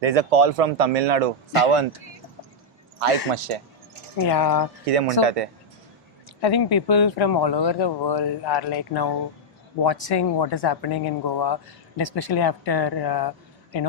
There's a call from Tamil Nadu. Sawant. ऐक मातशें Yeah. कितें म्हणटा ते. I think people from all over the world are like now watching what is happening in Goa, and especially after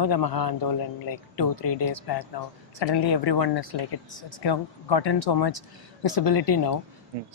the Maha Andolan like 2-3 days back now. Suddenly everyone is like it's gotten so much visibility now.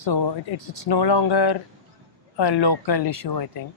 So it's no longer a local issue, I think,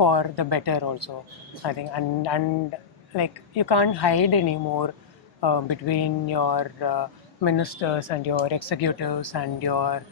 for the better also. I think and like you can't hide anymore between your ministers and your executives and your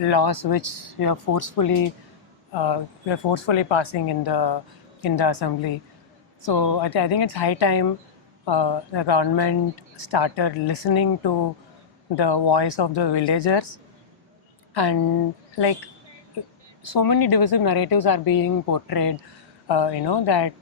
laws which you are forcefully passing in the assembly. So I think it's high time the government started listening to the voice of the villagers and like so many divisive narratives are being portrayed, that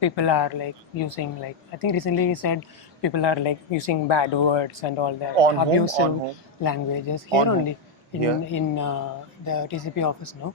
people are like using, like, I think recently he said people are like using bad words and all that, On whom? abusive On whom? languages here On whom? only in the TCP office, no.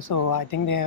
So I think they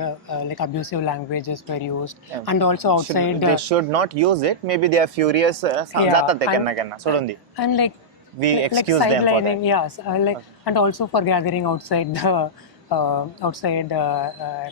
like abusive languages were used, and also outside. They should not use it. Maybe they are furious. जातात ते and- केन्ना केन्ना सोडून दी. and like We like excuse them for sidelining, that. yes, like, and also for gathering outside the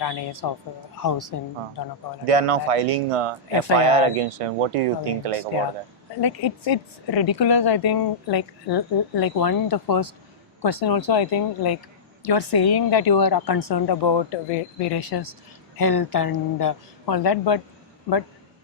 Rane's of house in Donapal. They are now filing FIR FIR against him. What do you think like about that? Like it's ridiculous. I think like one, the first question also, I think, like, you're saying that you are concerned about Viresh's health and all that, but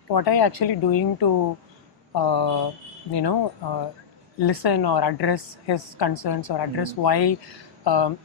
what are you actually doing to listen or address his concerns or address why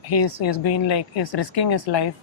he's been like is risking his life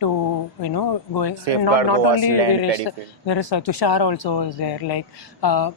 to going Safeguard not Goa's only land Viresh, periphery. there is Tushar also is there, like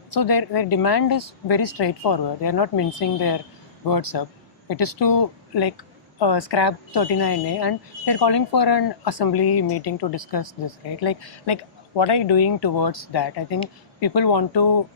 so their demand is very straightforward. They are not mincing their words up. It is to like scrap 39A, and they're calling for an assembly meeting to discuss this, right? Like what are you doing towards that? I think people want to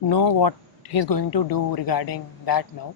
know what he's going to do regarding that now,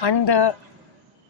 and the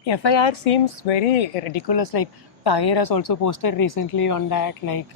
FIR seems very ridiculous. Like Tahir has also posted recently on that, like.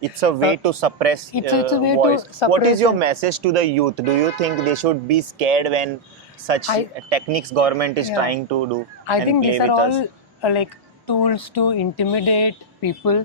It's a way to suppress it's a way to voice. What suppress is your it. message to the youth? Do you think they should be scared when such techniques government is Yeah. trying to do I and think play these with are all us? like tools to intimidate people,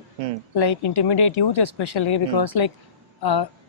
like intimidate youth especially, because like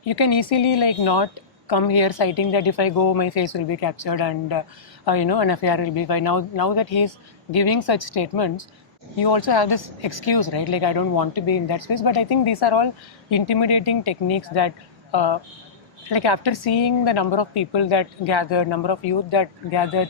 you can easily like not come here citing that if I go my face will be captured and an FIR will be fine. Now that he's giving such statements, you also have this excuse, right? Like I don't want to be in that space. But I think these are all intimidating techniques that like after seeing the number of people that gathered, number of youth that gathered,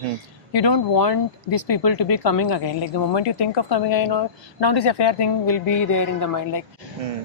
you don't want these people to be coming again. Like the moment you think of coming again, now this FIR thing will be there in the mind, like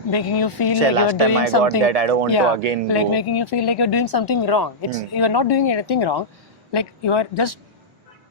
making you feel Say, like last you're time doing I got something. that, I don't want to again like go. making you feel like you're doing something wrong. It's you are not doing anything wrong. Like you are just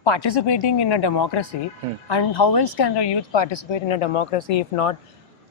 participating in a democracy. And how else can the youth participate in a democracy if not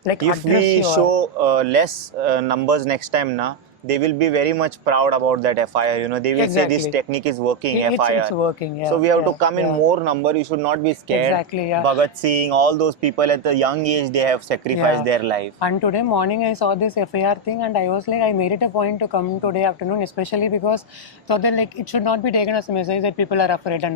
like If address we your- show less numbers next time, they will be very much proud about that FIR. They will say this Exactly. technique is working, It's FIR. working, yeah, So we have to yeah, come in yeah. more number. You should not be scared. Exactly, yeah. Bhagat Singh, all those people at the young age, they have sacrificed their life. And today morning I saw this FIR thing and I was like, I made it a point to come today afternoon, especially because thought that like it should not be taken as a message that people are afraid and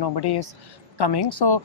nobody is coming. So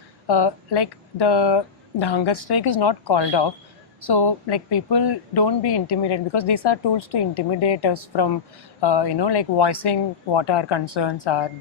like the hunger strike is not called off. So like people don't be intimidated because these are tools to intimidate us from like voicing what our concerns are.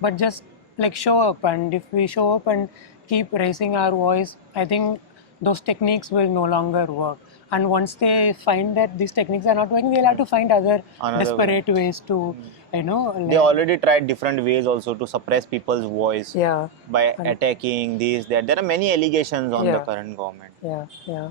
But just like show up, and if we show up and keep raising our voice, I think those techniques will no longer work. And once they find that these techniques are not working, they'll have to find other Another desperate ways to They like, already tried different ways also to suppress people's voice yeah, by attacking this, that. There are many allegations on the Yeah. current government. yeah.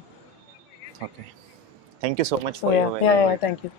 Okay. Thank you so much So for your yeah, thank you.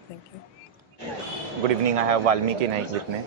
Good evening. I have Valmiki Naik with me.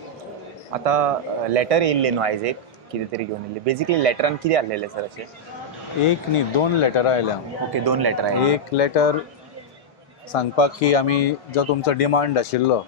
आता लेटर येयल्ले न्हू आयज एक कितें तरी घेवन येयल्ले. बेसिकली लेटरान कितें आहलेलें सर अशें? एक न्ही 2 लेटरां आयल्या. ओके, 2 लेटर आहे. एक लेटर सांगपाक की आमी जो तुमचो डिमांड आशिल्लो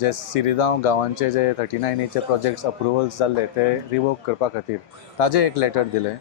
जे सिरिगांव गांवांचे जे 39A प्रोजेक्ट्स अप्रुवल्स जाल्ले ते रिवोक करपा खातीर ताजें एक लेटर दिलें.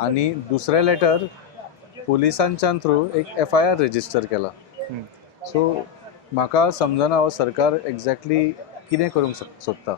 आनी दुसरें लेटर पुलिसांच्या थ्रू एक FIR रेजिस्टर केला. सो म्हाका समजना हो सरकार एक्झॅक्टली कितें करूंक सोदता.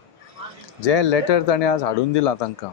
जें लेटर ताणें आज हाडून दिलां तांकां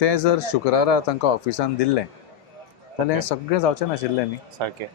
तें जर शुक्रारा तांकां ऑफिसान दिल्लें जाल्यार हें सगळें जावचें नाशिल्लें न्ही. सारकें.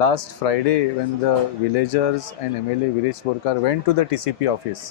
Last Friday, when the villagers and MLA Viresh Borkar went to the TCP office,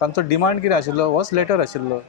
तांचो डिमांड कितें आशिल्लो? होच लेटर आशिल्लो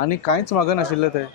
आनी कांयच मागन आशिल्लें तें.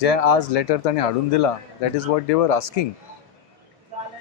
जें आज लेटर ताणें हाडून दिलां, that is what they were asking.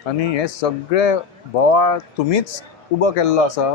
आनी हें सगळें बोवाळ तुमीच उबो केल्लो आसा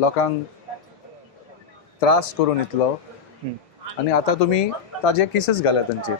लोकांक त्रास करून इतलो, आनी आतां तुमी ताजे केसीस घाल्या तांचेर.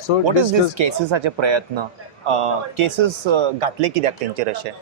सो वॉट इज दीस केसीसाचे प्रयत्न? केसीस घातले कित्याक तेंचेर अशें?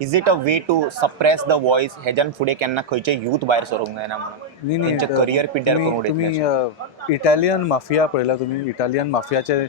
Is it a way to suppress the voice हेज्यान फुडें केन्ना खंयचे यूथ भायर सरूंक जायना म्हणून न्ही तेंचे करियर पिड्ड्यार करून तुम्ही उडयतले इटालियन माफिया पळयला तुम्ही इटालियन माफियाचे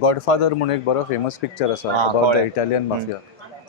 गॉडफादर म्हणून एक बरो फेमस पिक्चर आसा हा, अबाउट द कळ्ळें. इटालियन माफिया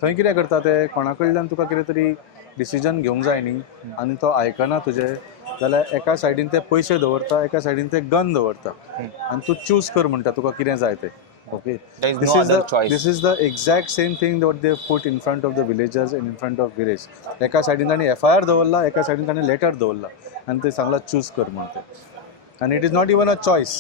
थंय कितें करता ते कोणा कडल्यान तुका कितें तरी डिसिजन घेवंक जाय न्ही आनी तो आयकना तुजें जाल्यार एका सायडीन ते पयशे दवरता एका सायडीन ते गन दवरता आनी तू चूज कर म्हणटा तुका कितें जाय तें okay There is no other choice. This is the exact same thing what they put in front of the villagers in front of village एका सायडीन तांणी FIR दवरला एका सायडीन तांणी लेटर दवरला आनी ते सांगला चूज कर म्हणून ते आनी it is not even a choice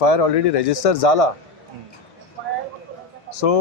FIR already register जाला सो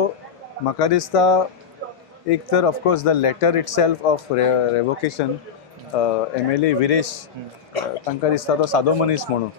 म्हाका दिसता एक तर of course the letter itself of revocation MLA Viresh तांकां दिसता तो सादो मनीस म्हणून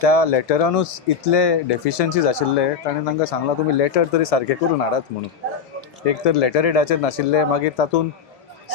त्या लेटरानूच इतले डेफिशियन्सीज आशिल्ले ताणें तांकां सांगलां तुमी लेटर तरी सारकें करून हाडात म्हणून एक तर लेटर हेडाचेर नाशिल्ले मागीर तातूंत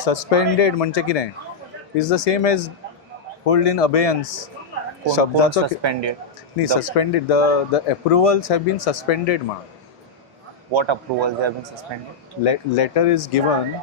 सस्पेंडेड म्हणजे कितें is the same as hold in abeyance शब्दाचो सस्पेंडेड न्ही suspended the approvals have been suspended म्हणून what approvals have been suspended letter is given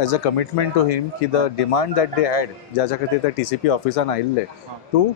as a commitment to him की the demand that they had ज्याच्या खातीर ते TCP ऑफिसान आयिल्ले to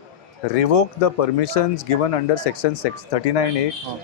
revoke the permissions given under section 39A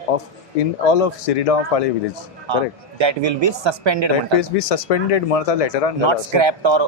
of in all of Siridao Pale village. Correct. That will be suspended. That will be suspended म्हणता लेटरान Not scrapped or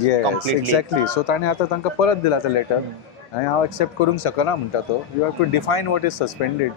yes, completely. exactly. So ताणे आता तांकां परत दिला ते लेटर आनी हांव एक्सेप्ट करूंक शकना म्हणटा तो you have to define what is suspended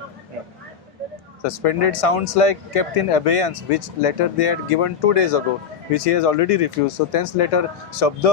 Suspended sounds like kept in abeyance, which letter they had given 2 days ago, which he has already refused. So तेंच लेटर शब्द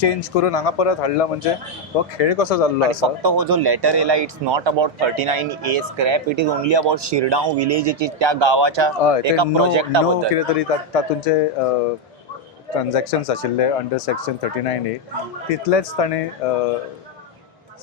चेंज करून हांगा परत हाडला म्हणजे हो खेळ कसो जाल्लो आणि आसा फक्त हो जो लेटर येला it's not about 39A scrap it is only about Shirdav विलेजची त्या गावाच्या एका प्रोजेक्टा नो बद्दल कितें तरी तातूंचे ट्रान्झॅक्शन्स आशिल्ले अंडर सेक्शन 39A तितलेच ताणें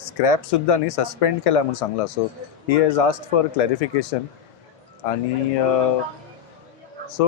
स्क्रॅप सुद्दां न्ही सस्पेंड केला म्हणून सांगला so he has asked for clarification आनी सो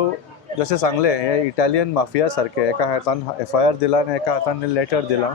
जशें सांगलें हे इटालियन माफिया सारके एका हातान FIR दिला आनी एका हातान लेटर दिला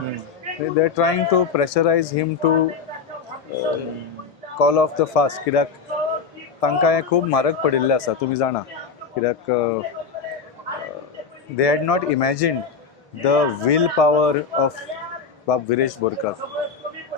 they are trying to pressurise him to call off the fast कित्याक तांकां हें खूब म्हारग पडिल्लें आसा तुमी जाणा कित्याक they had not imagined the will power of Bab Viresh Borkar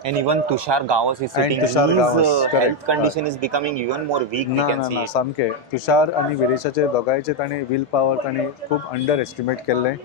and even Tushar Gawas is sitting Tushar his Gawas, health correct. condition is becoming even more weak we ना can ना see ना it. सामकें तुषार आनी विरेशाचे दोगांयचे ताणें वील पावर ताणें खूब अंडर एस्टिमेट केल्लें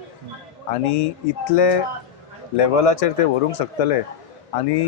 आनी इतले लेवलाचेर ते व्हरूंक शकतले आनी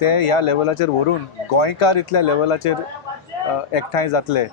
ते ह्या लेवलाचेर व्हरून गोंयकार इतल्या लेवलाचेर एकठांय जातले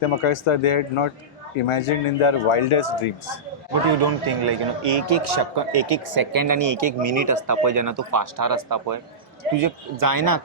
ते म्हाका दिसता they had not imagined in their wildest dreams but you don't think like एक एक सेकंड आणि एक मिनीट असता पळय जेन्ना तूं फास्टार असता पळय तुजे जायना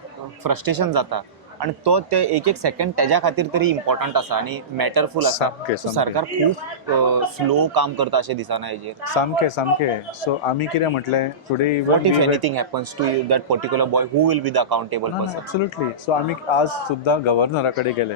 फ्रस्ट्रेशन जाता आणि तो ते एक सेकंड तेज्या खातीर तरी इम्पॉर्टंट आसा आणि मॅटरफूल आसा सामकें, सो सामकें. सरकार खूब स्लो काम करता अशें दिसना हेजेर सामकें सामकें सो आमी कितें म्हटलें today what if anything happens to that particular boy who will be the accountable person absolutely so आमी आज सुद्दां गव्हर्नरा कडेन गेले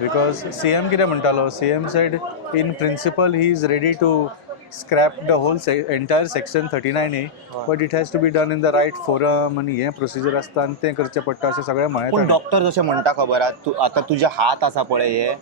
बिकॉज CM कितें म्हणटालो CM said in principle he is ready to scrap the whole entire section 39A but it has to be done in the right forum आणि हे प्रोसिजर आसता आनी तें करचें पडटा अशें सगळें म्हळें पूण डॉक्टर जशें म्हणटा खबर आहा तूं आतां तुजे हात आसा पळय हे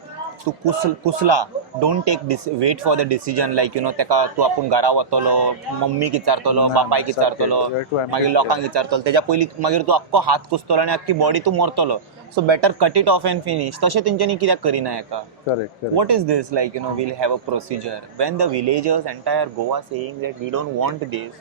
तूं कुसला don't take wait for the decision like तेका तूं आपूण घरा वतलो मम्मीक विचारतलो बापायक विचारतलो मागीर लोकांक विचारतलो तेज्या पयलीं मागीर तूं आख्खो हात कुसतलो आनी आख्खी बॉडी तूं मरतलो so better cut it off and finish तशें तेंच्यांनी कित्याक करिना हेका correct what is this like we'll have a procedure when the villagers entire Goa saying that we don't want this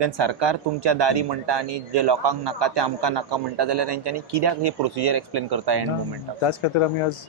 then सरकार तुमच्या दारी म्हणटा आणि जे लोकांक नाका ते आमकां नाका म्हणटा जाल्यार तेंच्यांनी कित्याक हे प्रोसिजर एक्सप्लेन करता एंड मुवमेंटाक त्याच खातीर आमी आज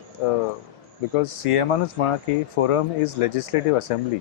बिकॉज CMनूच म्हणा की फोरम इज लेजिस्लेटीव असेंब्ली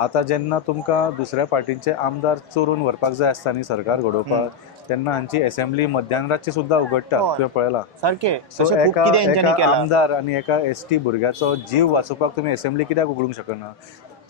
आतां जेन्ना तुमकां दुसऱ्या पार्टींचे आमदार चोरून व्हरपाक जाय आसता न्ही सरकार घडोवपाक तेन्ना हांची असेंब्ली मध्यान रातची सुद्दां उगडटा तुवें पळयलां सारकें सो तशें खूब कितें एका तेंच्यांनी केलां आमदार आनी एका ST भुरग्याचो जीव वाचोवपाक तुमी असेंब्ली कित्याक उगडूंक शकना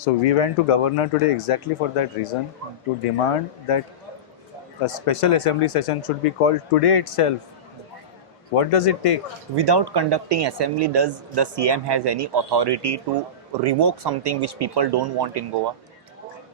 so we went to governor today exactly for that reason to demand that a special assembly session should be called today itself what does it take without conducting assembly does the CM has any authority to revoke something which people don't want in Goa?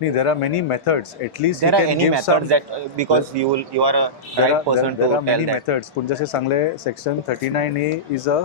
No, there are many methods. At least There are any methods that because you are a right person there to are many tell that. methods. पूण जशें सांगलें section 39A is a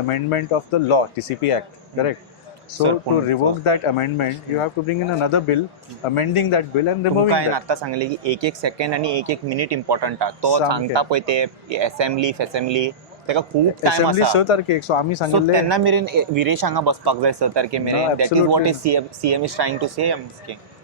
amendment of the law TCP Act, correct? So to revoke that amendment, you have to bring in another bill, amending that bill and removing तुमकां हांवें that. आतां सांगलें की एक सेकंड आनी एक मिनिट इम्पॉर्टंट आहा तो सामकें. सांगता पळय ते असेंब्ली ताका खूब टायम Assembly आसा 6 तारखेक, सो आमी सो सांगिल्ले तेन्ना मेरेन विरेश हांगा बसपाक जाय 6 तारखे No, मेरेन that is what absolutely is CM is trying to say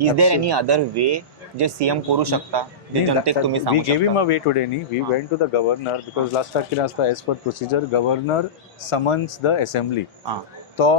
is there any other way जे सीएम करू शकता जे जनतेक तुमी we सांगू gave him शकता a way today नी we went to the governor because last time कितें आसता as per procedure governor summons the assembly हां तो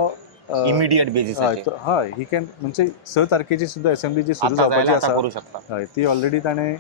इमिडिएट बेजिसाचेर हय ही कॅन म्हणजे 6 तारखेची सुद्धा असेंब्ली जी सुरू आतां जावपाची जायला आतां आसा करू शकता हय ती ऑलरेडी ताणें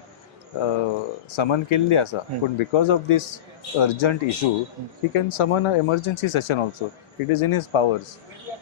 समन केल्ली आसा पूण because of this urgent issue he can summon a emergency session also it is in his powers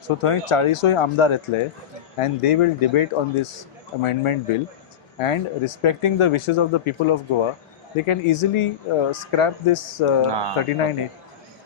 so थंय 40 आमदार येतले and they will debate on this amendment bill and respecting the wishes of the people of Goa they can easily scrap this 39A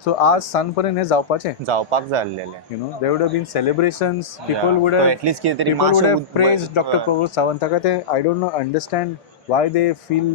so आज सान पर्यंत हें जावपाक जाय आसलेलें you know there would have been celebrations people would so have at least कितें तरी people would मातशें have praised Dr. Prabhu Sawant ते I don't know understand why they feel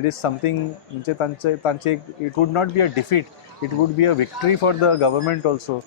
it is something म्हणजे तांचे it would not be a defeat it would be a victory for the government also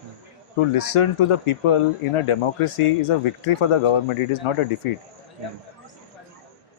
to listen to the people in a democracy is a victory for the government it is not a defeat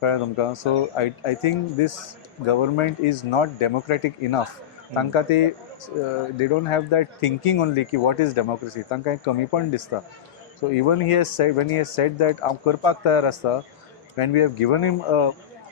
कळ्ळें तुमकां so I think this government is not democratic enough तांकां ते they don't have that thinking only की what is democracy तांकां एक कमीपण दिसता so even he has said when he has said that हांव करपाक तयार आसता when we have given him a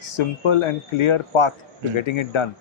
simple and clear path to getting it done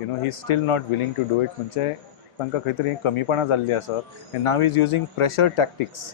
you know he's still not willing to do it म्हणजे तांकां खंय तरी कमीपणां जाल्ली आसा and now he is using pressure tactics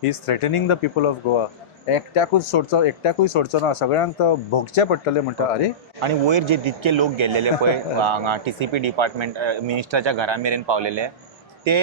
he is threatening the people of Goa एकट्याकूय सोडचो ना सगळ्यांक तो भोगचें पडटलें म्हणटा अरे आणि वयर जे जितके लोक गेल्लेले पळय हांगा TCP डिपार्टमेंट मिनिस्टराच्या घरा मेरेन पावलेले ते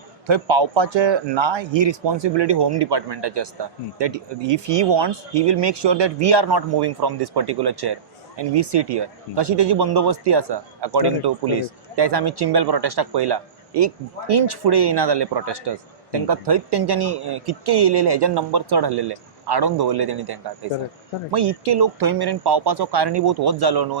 थंय पावपाचे ना ही रिस्पॉन्सिबिलिटी होम डिपार्टमेंटाची आसता that if he wants he will make sure that we are not moving from this particular chair and we sit here तशी तेजी बंदोबस्ती आसा अकॉर्डिंग टू पुलीस त्या दिसा आमी चिंबेल प्रोटेस्टाक पळयला 1 इंच फुडें येना जाल्ले प्रोटेस्टर्स तांकां थंयच तेंच्यांनी कितके येयलेले हेजे नंबर चड आसलेले आडोवन दवरले तेणी तांकां थंयसर मग इतके लोक थंय मेरेन पावपाचो कारणीभूत होच जालो न्हू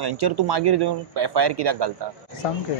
हेंचेर तूं मागीर घेवन FIR कित्याक घालता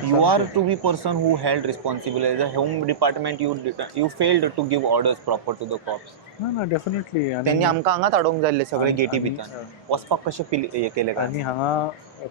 you are to be person who held responsible as a home department you failed to give orders proper to the cops ना डेफिनेटली त्यांनी आमकां हांगाच हाडूंक जाय सगळे गेटी भितर वचपाक कशें हे केले काय आनी हांगा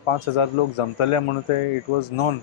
5000 लोक जमतले म्हणून ते इट वॉज नोन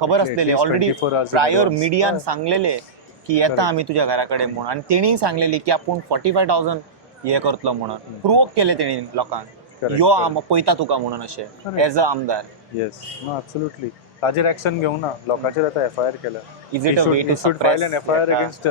खबर असलेले ऑलरेडी प्रायर मिडियान सांगलेले की येता आमी तुज्या घरा कडेन म्हणून आनी तेणी सांगलेली की आपूण 45,000 हे करतलो म्हणून प्रूव केले तेणी लोकांक यो पळयता तुका म्हणून अशें एज अ आमदार येस नो एब्सोल्युटली ताजेर एक्शन घेवं ना लोकांचेर आतां FIR केला is it a way to file an FIR against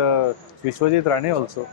Vishwajit Rane also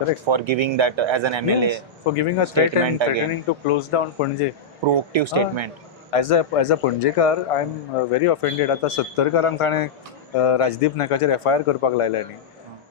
correct for giving that as an MLA for giving a threat and threatening to close down Panaji proactive statement as a पणजेकार आय एम व्हेरी ऑफेंडेड आतां 70कारांक ताणें राजदीप नायकाचेर FIR करपाक लायल्या न्ही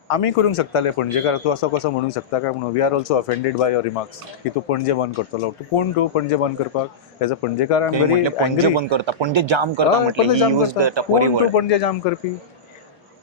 आमी करूंक शकताले पणजेकार तूं असो कसो म्हणूंक शकता काय म्हणून we are also offended by your remarks की तूं पणजे बंद करतलो तूं कोण तूं पणजे बंद करपाक एज अ पणजेकार आय एम व्हेरी पणजे बंद करता पणजे जाम करता म्हटलें कोण तूं पणजे जाम करपी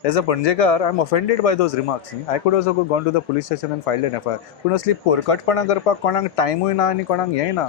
एज अ पणजेकार I am offended by those remarks न्ही I could also gone to the police station and filed an FIR पूण असली पोरकटपणां करपाक कोणाक टायमूय ना आनी कोणाक हेंय ना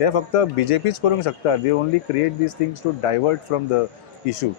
हे फक्त BJPच करूंक शकता they only create this things to divert from the issue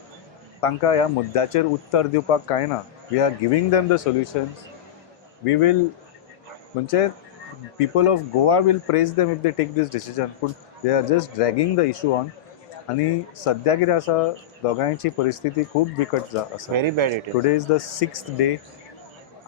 तांकां ह्या मुद्द्याचेर उत्तर दिवपाक कांय ना we are giving them the solutions we will म्हणजे people of Goa will praise them if they take this decision पूण they are just dragging the issue on आनी सद्या कितें आसा दोगांयची परिस्थिती खूब बिकट आसा very bad it today is the 6th day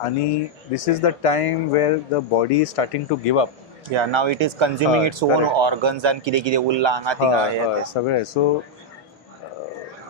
आनी this is the time where the body is starting to give up या नाव it is consuming its own organs आनी कितें कितें उरलां हांगा थिंगा सगळें so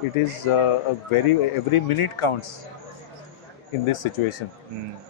it is a very every minute counts in this situation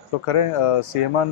so खरें CMan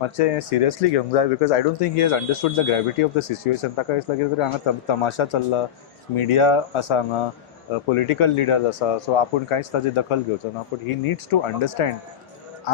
मातशें सिरियसली घेवंक जाय because I don't think he has understood the gravity of the situation ताका दिसता कितें तरी हांगा तमाशा चल्ला मिडिया आसा हांगा पॉलिटिकल लिडर्स आसा सो आपूण कांयच ताजी दखल घेवचो ना but he needs to understand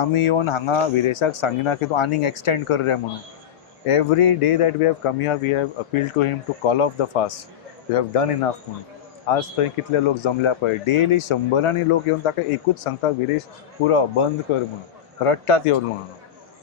आमी येवन हांगा विरेशाक सांगिना की तूं आनीक एक्सटेंड कर रे म्हणून every day that we have come here we have appeal to him to call off the fast you have done enough म्हणून आज थंय कितले लोक जमल्या पळय डेली 100 लोक येवन ताका एकूच सांगता विरेश पुरो बंद कर म्हणून रडटात येवन म्हणून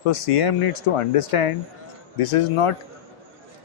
so CM needs to understand this is not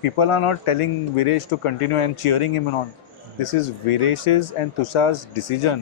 people are not telling Viresh to continue and cheering him on. This is Viresh's and Tushar's decision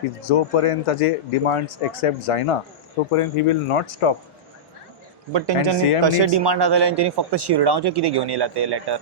की जो पर्यंत ताजे डिमांड्स एक्सेप्ट जायना तोपर्यंत he will not stop. But त्यांच्यानी CM कसे needs- डिमांड जाताले त्यांच्यानी फक्त शिरडावचे किती घेऊन येला ते letter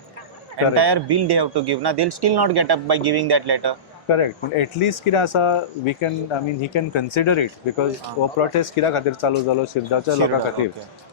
entire bill they have to give ना they still not get up by giving that letter. Correct. पूण एटलीस्ट कितें आसा we can I mean he can consider it because हो प्रोटेस्ट कित्या खातीर चालू जालो शिरदाच्या लोकां खातीर.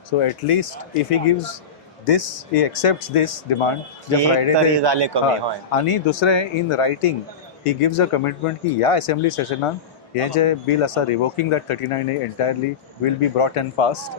So at least if he gives this he accepts this demand जे एक फ्रायडे तरी झाले कमी, होय. आणि दुसरें in writing he gives a commitment की ह्या असेंब्ली सेशनान हे जे बिल आसा revoking that 39A entirely will be brought and past.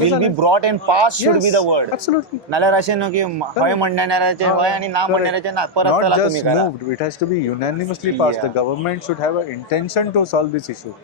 Will be brought and pass should be the word. Absolutely. नाल्यार अशें न्हू की हय म्हणणाऱ्याचे हय आणि ना म्हणणाऱ्याचे ना परत Not चला just तुम्ही करा. moved, it has to be unanimously passed. Yeah. The government should have an intention to solve this issue.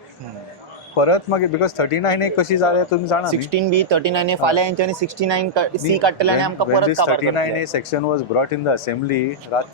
परत मागीर बिकॉज 39A कशी जाले तुम्ही जाणा न्ही? 16B 39A फाल्यां यांच्यानी 69C काडटले आणि आमकां When परत this काबार 39A section was brought in the assembly,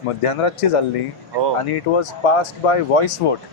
मध्यानरातची जाल्ली हो. आणि it was passed by voice vote.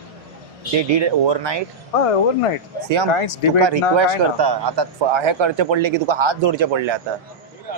They did overnight. हय ओव्हरनाईट. सीएम कांयच तुका डिबेट ना रिक्वेस्ट काय करता आता हे करचे पडले की तुका हात जोडचे पडले आता.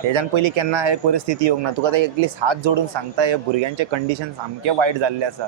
तेज्यान पयलीं केन्ना हे परिस्थिती येवंक ना. तुका ते एटलीस्ट हात जोडून सांगता हे भुरग्यांचे कंडिशन सामके वायट जाल्ले आसा.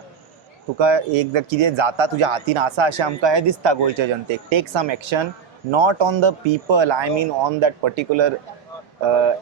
तुका एकदां कितें जाता तुज्या हातीन आसा अशें आमकां हें दिसता गोंयच्या जनतेक. Take some action not on the people I mean on that particular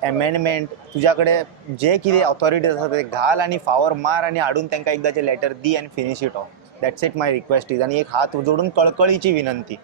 amendment. तुज्या कडेन जे कितें ऑथॉरिटीज आसा ते घाल आणि फावर मार आणि हाडून तांकां एकदांचे लेटर दी and finish it off. That's it my request is. आणि एक हात जोडून कळकळीची विनंती.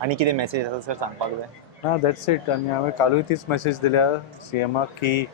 आणि कितें मेसेज आसा सर सांगपाक जाय? ना दॅट्स इट. आणि हांवें कालूय तीच मेसेज दिल्या सीएमाक की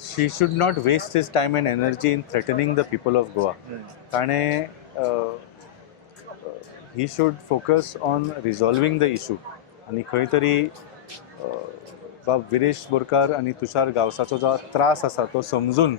she should not waste his time and energy in threatening the people of Goa. ताणें he should focus on resolving the issue. आणि खंय तरी बाब विरेश बोरकार आणि तुषार गावसाचो जो त्रास आसा तो समजून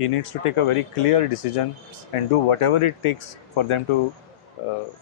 he needs to take a very clear decision and do whatever it takes for them to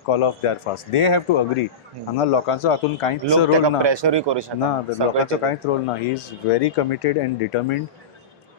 call off their fast. They have to agree. हांगा लोकांचो हातून कांयच रोल ना. प्रेशरूय करू शकता ना लोकांचो कांयच रोल ना. He is very committed end determined.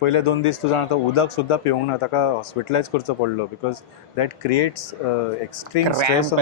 पयले 2 दीस तूं जाणा उदक सुद्दां पिवंक ना. ताका हॉस्पिटलायज करचो पडलो because that creates extreme stress on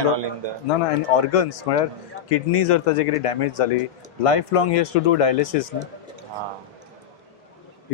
ना ना. आनी ऑर्गन्स म्हळ्यार किडनी जर ताजे कितें डॅमेज जाली life long he has to do dialysis न्ही.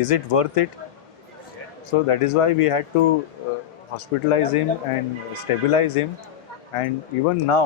Is it worth it? So that is why we had to hospitalize him and stabilize him. And even now,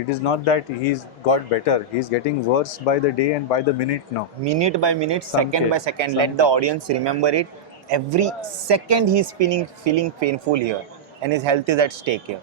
it is not that he's got better. He's getting worse by the day and by the minute now. Minute by minute, second by second. Let the audience remember it. Every second he's feeling painful here, and his health is at stake here.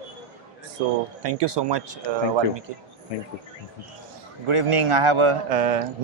So thank you so much, Valmiki. Thank you. Good evening. I have a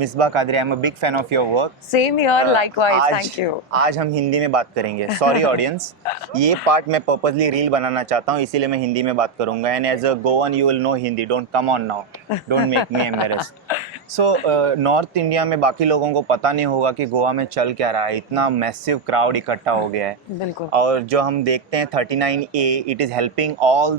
Misbah Qadri. I'm a big fan of your work. Same here, likewise. आज- Thank you. आज हम हिंदी में बात करेंगे. सॉरी ऑडियंस, ये पार्ट मैं पर्पसली रील बनाना चाहता हूँ इसीलिए मैं हिंदी में बात करूंगा. And as a Goan you will know Hindi. Don't come on now. Don't make me embarrassed. So north India में बाकी लोगों को पता नहीं होगा कि गोवा में चल क्या रहा है. इतना मैसिव क्राउड इकट्ठा हो गया है. बिल्कुल. और जो हम देखते हैं 39A, it is helping all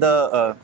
the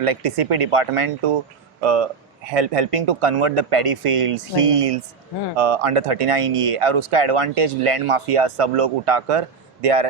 like TCP department to helping to convert the paddy fields, hills under 39A. और उसका एडवांटेज लैंड माफिया सब लोग उठाकर they are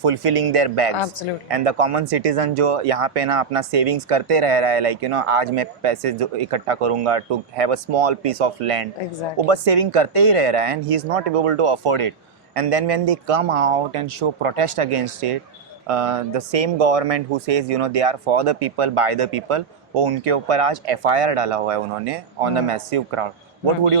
fulfilling their bags. Absolutely. And the common citizen जो यहाँ पे ना अपना सेविंग्स करते रह रहा है लाइक यू नो आज मैं पैसे जो इकट्ठा करूँगा to have a small piece of land. Exactly. वो बस सेविंग करते ही रह रहा है and he is not able to afford it. And then when they come out and show protest against it, the same government who says you know they are for the people by the people, वो उनके ऊपर आज FIR डाला हुआ है उन्होंने on the massive crowd. What would you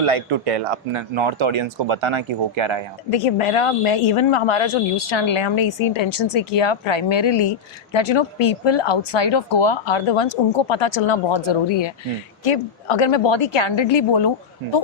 like to tail अपने नॉर्थ ऑडियंस को बताना कि हो क्या रहा है यहाँ? देखिए मैं इवन हमारा जो न्यूज़ चैनल है हमने इसी इंटेंशन से किया primarily that you know people outside of Goa are the ones. उनको पता चलना बहुत ज़रूरी है कि अगर मैं बहुत ही कैंडिडली बोलूँ तो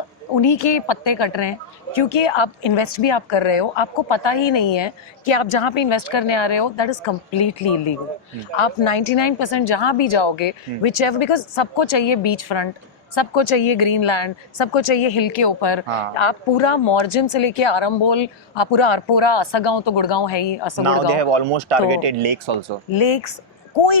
उन्हीं के पत्ते कट रहे हैं. क्योंकि आप इन्वेस्ट भी आप कर रहे हो, आपको पता ही नहीं है कि आप जहाँ पे इन्वेस्ट करने आ रहे हो दैट इज़ कम्प्लीटली इलीगल. आप 99% जहाँ भी जाओगे विच एवर, बिकॉज सबको चाहिए बीच फ्रंट, सबको चाहिए ग्रीन लैंड, सबको चाहिए हिल के ऊपर. आप पूरा मॉर्जिन से लेके आरंबोल, आप पूरा असगांव तो गुड़गांव है ही. Now they have almost targeted lakes also. लेक्स कोई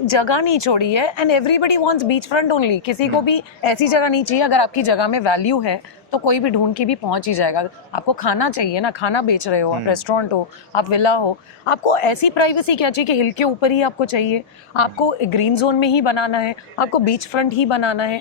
जगह नहीं छोड़ी है end everybody wants beach front only. किसी को भी ऐसी जगह नहीं चाहिए. अगर आपकी जगह में वैल्यू है तो कोई भी ढूंढ के भी पहुंच ही जाएगा. आपको खाना चाहिए ना, खाना बेच रहे हो आप, रेस्टोरेंट हो आप, विला हो, आपको ऐसी प्राइवेसी क्या चाहिए कि हिल के ऊपर ही आपको चाहिए, आपको ग्रीन जोन में ही बनाना है, आपको बीच फ्रंट ही बनाना है.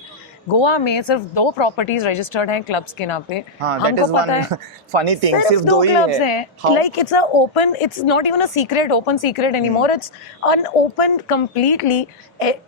गोवा में सिर्फ 2 प्रॉपर्टीज रजिस्टर्ड हैं क्लब्स के नाम पे। हाँ, that हमको is पता one है funny thing, सिर्फ सिर्फ 2 दो ही क्लब्स है। हैं। How? Like it's a open, it's not even a secret open secret anymore, it's an open completely.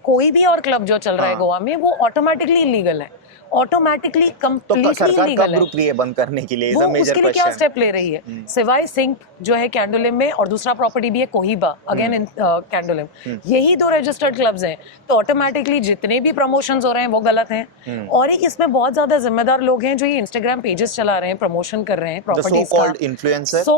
कोई भी और क्लब जो चल रहा है हाँ। गोवा में वो ऑटोमेटिकली इलीगल है, ऑटोमेटिकली तो कंप्लीटली सरकार इलीगल कब है। रुक रही है बंद करने के लिए? वो इज अ मेजर उसके लिए क्या क्वेश्चन। स्टेप ले रही है? सिवाय सिंक जो है कैंडोलिम में, और दूसरा प्रॉपर्टी भी है कोहिबा अगेन इन कैंडोलिम, यही 2 रजिस्टर्ड क्लब्स हैं। तो ऑटोमेटिकली जितने भी प्रमोशंस हो रहे हैं वो गलत हैं। और एक इसमें बहुत ज्यादा जिम्मेदार लोग हैं जो ये इंस्टाग्राम पेजेस चला रहे हैं, प्रमोशन कर रहे हैं प्रॉपर्टीज का। Influencer, so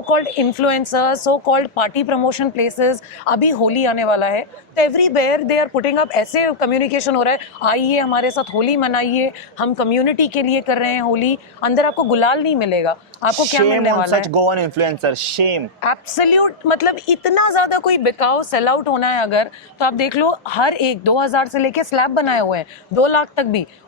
called influencer, so called party promotion places. अभी होली आने वाला है तो everywhere they are putting up, ऐसे कम्युनिकेशन हो रहा है, आइए हमारे साथ होली मनाइए, हम कम्युनिटी के लिए कर रहे हैं होली। अंदर आपको गुलाल नहीं मिलेगा, आपको क्या मिलने वाला है? सच गोवन इन्फ्लुएंसर, शेम। एब्सोल्यूट, मतलब इतना ज्यादा कोई बिकाऊ सेल आउट होना है अगर, तो आप देख लो हर एक 2000 से लेके स्लैब बनाए हुए हैं 2 लाख तक भी।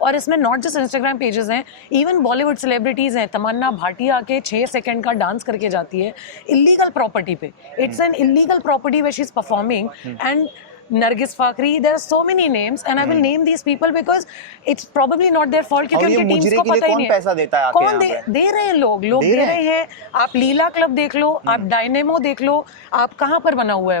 और इसमें नॉट जस्ट इंस्टाग्राम पेजेस हैं, इवन बॉलीवुड सेलिब्रिटीज हैं। तमन्ना भाटिया आके 6 सेकंड का डांस करके जाती है इलीगल प्रॉपर्टी पे। It's an illegal property where she is performing. And Nargis Fakhri, there are so many names and I will name these people because it's probably not their fault, क्योंकि उनकी टीम्स को पता ही नहीं है पैसा देता है, कौन दे रहे हैं। लोग दे रहे हैं। आप लीला क्लब देख लो, आप डायनेमो देख लो, आप कहाँ पर बना हुआ है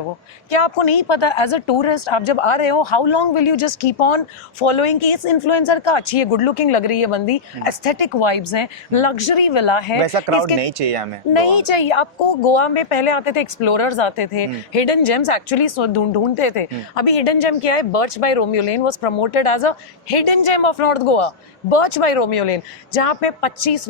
वो? क्या आपको नहीं पता? एज अ टूरिस्ट आप जब आ रहे हो, how long will you just keep on following कि इस इन्फ्लुएंसर का अच्छी है, गुड लुकिंग लग रही है बंदी, एस्थेटिक वाइब्स हैं, लग्जरी विला है, वैसा क्राउड नहीं चाहिए हमें। नहीं चाहिए आपको। गोवा में पहले आते थे एक्सप्लोरर्स आते थे, हिडन जेम्स एक्चुअली ढूंढते थे। अभी हिडन जेम क्या है? Birch by Romeo Lane was promoted as a hidden gem of north Goa, Birch by Romeo Lane, जहां पे 25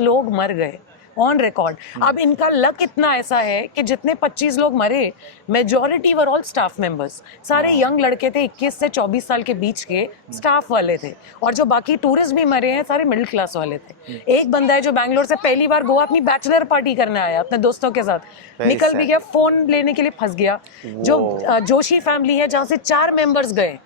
लोग मर गए ऑन रिकॉर्ड। अब इनका लक इतना ऐसा है कि जितने 25 लोग मरे, majority were all staff members, सारे यंग लड़के थे, 21 से 24 साल के बीच के स्टाफ वाले थे। और जो बाकी टूरिस्ट भी मरे हैं सारे मिडिल क्लास वाले थे। एक बंदा है जो बैंगलोर से पहली बार गोवा अपनी बैचलर पार्टी करने आया अपने दोस्तों के साथ, निकल भी गया, फोन लेने के लिए फंस गया। जो जोशी फैमिली है जहाँ से 4 मेंबर्स गए,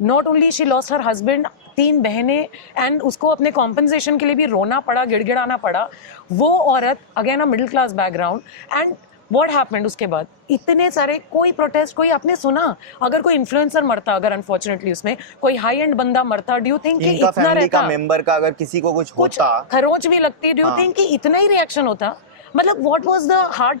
not only she lost her husband, 3 बहनें, एंड उसको अपने कॉम्पनसेशन के लिए भी रोना पड़ा, गिड़गिड़ाना पड़ा। वो औरत again a middle class background, end what happened उसके बाद? इतने सारे, कोई प्रोटेस्ट, कोई आपने सुना? अगर कोई इन्फ्लुएंसर मरता, अगर अनफॉर्चुनेटली उसमें कोई हाई एंड बंदा मरता, डू यू थिंक कि इनका इतना फैमिली का रहता? मेंबर का अगर किसी को कुछ होता, खरोच भी लगती, डू यू थिंक कि इतना ही रिएक्शन होता? मतलब व्हाट वाज द हार्ड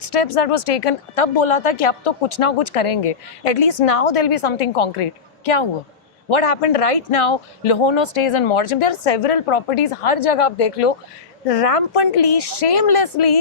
स्टेप्स दैट वाज टेकन? तब बोला था कि अब तो कुछ ना कुछ करेंगे, at least now there will be something concrete. क्या हुआ? What happened right now? Lohono stays and Morjam. There are several properties. हर जगह आप देख low, rampantly, shamelessly,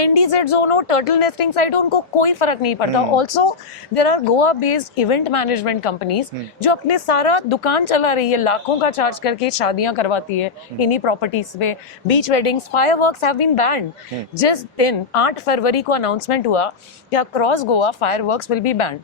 NDZ zone हो, turtle nesting site हो, उनको कोई फर्क नहीं पड़ता। Also, there are Goa-based event management companies जो अपने सारा दुकान चला रही है, लाखों का चार्ज करके शादियां करवाती है इन्हीं प्रॉपर्टीज पे। Beach weddings, fireworks have been banned. जिस दिन 8 फरवरी को अनाउंसमेंट हुआ कि across Goa fireworks will be banned,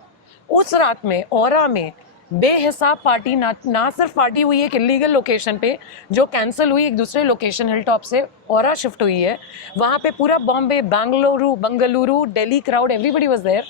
उस रात में औरा में बेहिसाब पार्टी ना सिर्फ पार्टी हुई है एक इलीगल लोकेशन पे जो कैंसिल हुई, एक दूसरे लोकेशन हिल टॉप से औरा शिफ्ट हुई है, वहाँ पे पूरा Bombay, Bengaluru, Delhi crowd, everybody was there.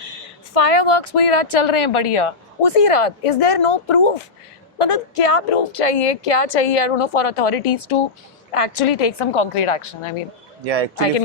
Fireworks पूरी रात चल रहे हैं बढ़िया, उसी रात। Is there no proof? मतलब क्या प्रूफ चाहिए, क्या चाहिए? I don't know, for authorities to actually take some concrete action. I mean, Yeah, actually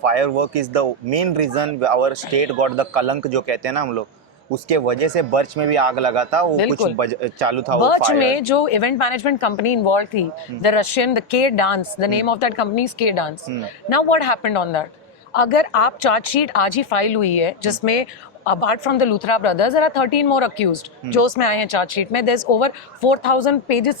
firework is the main reason our state got the कलंक जो कहते हैं ना हम लोग, उसके वजह से बर्च में भी आग लगा था। वो कुछ चालू था, बर्च में जो इवेंट मैनेजमेंट कंपनी इन्वॉल्व थी, the Russian, the K dance, the name of that company is K dance. Now what happened on that? अगर आप चार्जशीट आज ही फाइल हुई है जिसमें apart from the Luthra brothers there are 13 more accused जो उसमें आए हैं चार्जशीट में। देयर इज ओवर 4000 पेजेस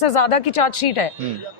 से ज्यादा की चार्जशीट है।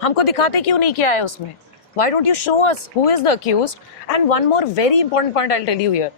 हमको दिखाते क्यों नहीं किया है उसमें? Why don't you show us who is the accused? And one more very important point I'll tell you here.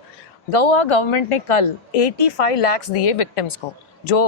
Goa government ने कल 85 lakhs दिए विक्टिम्स को जो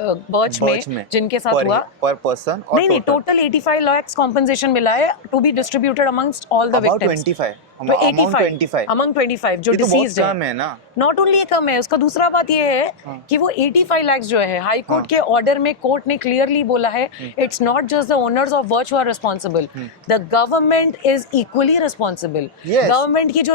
बर्च में जिनके साथ हुआ पर पर्सन। नहीं, टोटल 85 lakhs कॉम्पनसेशन मिला है to be distributed amongst all the victims. 25 among 25 जो डिसीज्ड है ना। नॉट ओनली कम है, उसका दूसरा बात ये है कि वो 85 lakhs जो है, हाई कोर्ट के ऑर्डर में कोर्ट ने क्लियरली बोला है it's not just the owners of Birch who are responsible, the government is equally responsible. Government की जो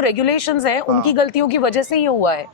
रेगुलेशंस है उनकी गलतियों की वजह से ये हुआ है।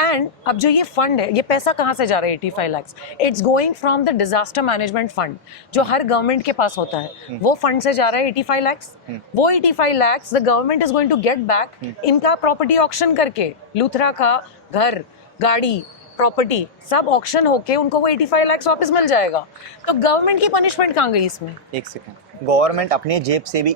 एंड अब जो ये फंड है, ये पैसा कहाँ से जा रहा है 85 lakhs? It's going from the disaster management fund जो हर गवर्नमेंट के पास होता है, वो फंड से जा रहा है 85 lakhs। वो 85 lakhs the government is going to get back इनका प्रॉपर्टी ऑक्शन करके। लूथरा का घर, गाड़ी, प्रॉपर्टी सब ऑक्शन होके उनको वो 85 लाख वापस मिल जाएगा। तो गवर्नमेंट की पनिशमेंट कहाँ गई इसमें? एक सेकंड, गवर्नमेंट अपने जेब से भी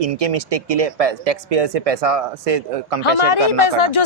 इनके मिस्टेक के लिए टैक्स पेयर से पैसा से कंपेंसेट हमारे ही करना पैसा जो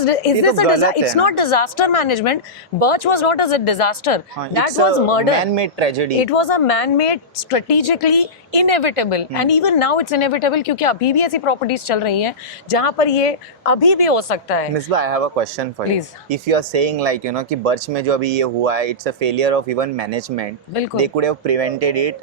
it's not disaster management. Birch वाज नॉट अ डिजास्टर, दैट वाज murder, man made tragedy. It was a man made strategically inevitable end even now it's inevitable, क्योंकि अभी भी ऐसी प्रॉपर्टीज चल रही हैं जहां पर ये अभी भी हो सकता है। Misbah, I have a question for you. If you are saying like you know कि बर्च में जो अभी ये हुआ है it's a failure of even management, they could have prevented it.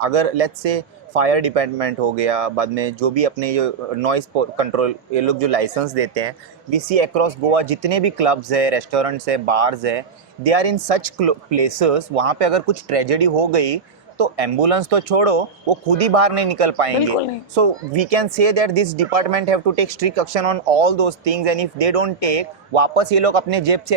अगर लेट्स से फायर डिपार्टमेंट हो गया, बाद में जो भी अपने जो नॉइस कंट्रोल ये लोग जो लाइसेंस देते हैं, वी सी अक्रॉस गोवा जितने भी क्लब्स है, रेस्टोरेंट्स है, बार्स है, they are in such places, वहाँ पे अगर कुछ ट्रेजेडी हो गई तो एम्बुलेंस तो छोड़ो, वो खुद ही बाहर नहीं निकल पाएंगे। So we can say that this department have to take strict action on all those things, and if they don't take, वापस ये लोग अपने जेब से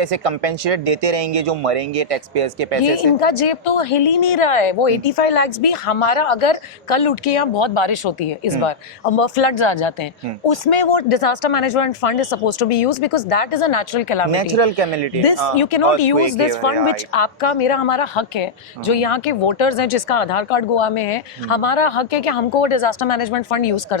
ऐसे कंपेंसेट देते रहेंगे जो मरेंगे टैक्स पेयर्स के पैसे से। इनका जेब तो हिल ही नहीं रहा है। वो 85 लाख भी हमारा, अगर कल उठ के यहाँ बहुत बारिश होती है इस बार और फ्लड्स आ जाते हैं, उसमें वो disaster management fund is supposed to be used because that is a natural calamity. This you can not use this fund which आपका मेरा हमारा हक है, जो यहाँ के वोटर्स हैं जिसका आधार कार्ड गोवा में है, हमारा हक है कि हमको वो डिजास्टर मैनेजमेंट फंड यूज कर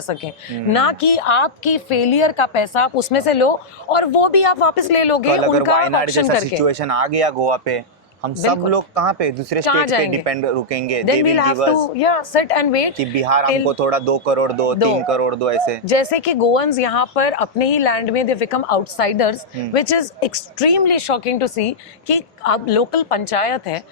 सकें, ना कि आपकी फेलियर का पैसा आप उसमें से लो और वो भी आप वापस ले लोगे उनका ऑप्शन करके। सिचुएशन आ गया गोवा पे, हम सब लोग कहाँ पे दूसरे स्टेट पे डिपेंड रुकेंगे? They will give us sit and wait कि बिहार हमको थोड़ा 2 करोड़ दो, 3 करोड़ दो, ऐसे। जैसे कि गोवंस यहाँ पर अपने ही लैंड में they become outsiders, which is extremely shocking to see कि आप लोकल पंचायत है,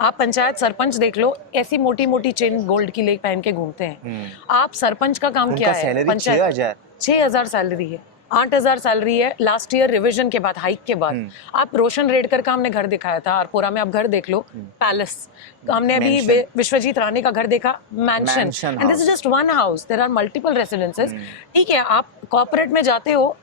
आप पंचायत सरपंच देख लो, ऐसी मोटी मोटी चेन गोल्ड की लेक पहन के घूमते हैं। आप सरपंच का काम क्या है? पंचायत 6,000 सैलरी है, 8,000 सैलरी है लास्ट ईयर रिविजन के बाद, हाइक के बाद। आप रोशन रेडकर का हमने घर दिखाया था आरपोरा में, आप घर देख लो, पैलेस। हमने अभी विश्वजीत राणे का घर देखा, mansion, and this is just one house, there are multiple residences. ठीक है, आप कॉर्पोरेट में जाते हो,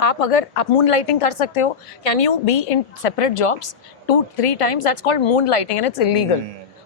आप मून लाइटिंग कर सकते हो, can you be in separate jobs 2-3 times, that's called moon lighting end it's illegal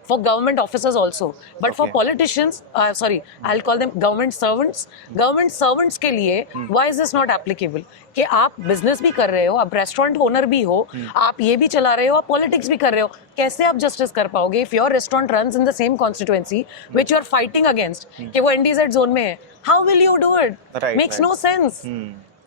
for government officers also, but for politicians, sorry, I'll call them government servants के लिए why is this not applicable? कि आप बिजनेस भी कर रहे हो, आप रेस्टोरेंट ओनर भी हो, आप ये भी चला रहे हो, आप पॉलिटिक्स भी कर रहे हो, कैसे आप जस्टिस कर पाओगे if your restaurant runs in the same constituency which you are fighting against, कि वो NDZ zone में है? How will you do it? Makes no sense.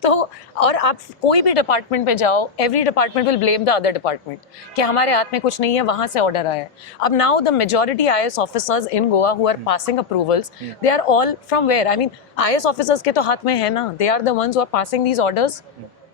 तो और आप कोई भी डिपार्टमेंट पे जाओ, every department will blame the other department कि हमारे हाथ में कुछ नहीं है, वहां से ऑर्डर आया है। अब now the majority IAS officers in Goa who are passing approvals, they are all from where? I mean IAS officers के तो हाथ में है ना, they are the ones who are passing these orders.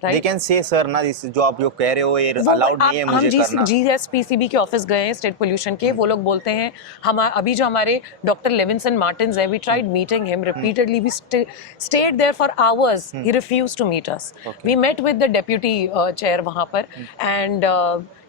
They can say sir ना, जो आप जो कह रहे हो ये अलाउड नहीं है मुझे करना। हम GSPCB के ऑफिस गए हैं स्टेट पोल्यूशन के, वो लोग बोलते हैं हम अभी जो हमारे डॉक्टर लेविंसन मार्टिन्स है, we tried meeting him repeatedly, we stayed there for hours, he refused to meet us. We met with the deputy chair वहां पर, एंड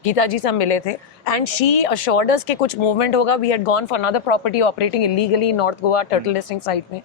गीता जी से हम मिले थे, एंड शी assured us कि कुछ मूवमेंट होगा। We had gone for another property operating illegally in north Goa turtle listing site में,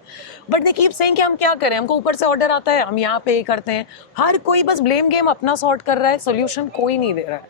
बट दे कीप सेइंग कि हम क्या करें, हमको ऊपर से ऑर्डर आता है, हम यहाँ पे ये करते हैं। हर कोई बस ब्लेम गेम अपना सॉर्ट कर रहा है, सोल्यूशन कोई नहीं दे रहा है,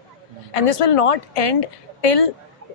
end this will not end till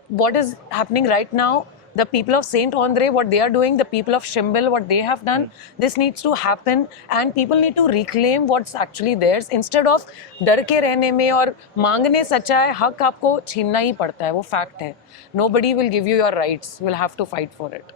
what is happening right now. The people of Saint Andre, what they are doing, the people of Shimbil, what they have done, this needs to happen, and people need to reclaim what's actually theirs instead of डर के रहने में और मांगने। सच्चा है, हक आपको छीनना ही पड़ता है, वो फैक्ट है। Nobody will give you your rights, we'll have to fight for it.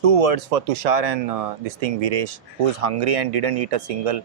2 words for Tushar and this thing Viresh, who is hungry and didn't eat a single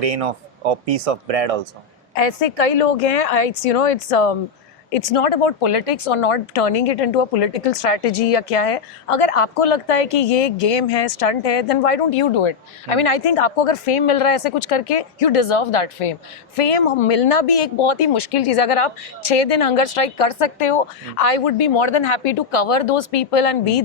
grain of or piece of bread also. ऐसे कई लोग हैं, it's not about politics or not turning it into a political strategy या क्या है। अगर आपको लगता है कि ये गेम है, स्टंट है, then why don't you do it? I mean, I think आपको अगर फेम मिल रहा है ऐसे कुछ करके, you deserve that fame. Fame मिलना भी एक बहुत ही मुश्किल चीज़ है। अगर आप 6 दिन हंगर स्ट्राइक कर सकते हो, I would be more than happy to cover those people and be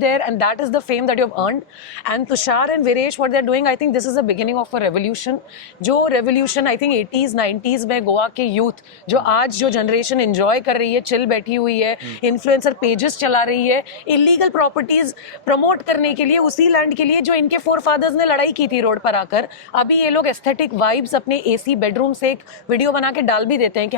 there, and that is the fame that you have earned. And Tushar and Viresh, what they're doing, I think this is the beginning of a revolution. जो revolution I think 80s 90s में गोवा के यूथ जो आज जो जनरेशन एंजॉय कर रही है, चिल बैठी हुई है, इन्फ्लुएंसर पेजेस चला रही है, इलीगल प्रॉपर्टीज प्रमोट करने के लिए, उसी लैंड के लिए जो इनके फोरफादर्स ने लड़ाई की थी रोड पर आकर। अभी ये लोग एस्थेटिक वाइब्स अपने AC बेडरूम से एक वीडियो बना के डाल भी देते हैं कि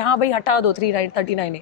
हाँ भाई हटा दो 339A,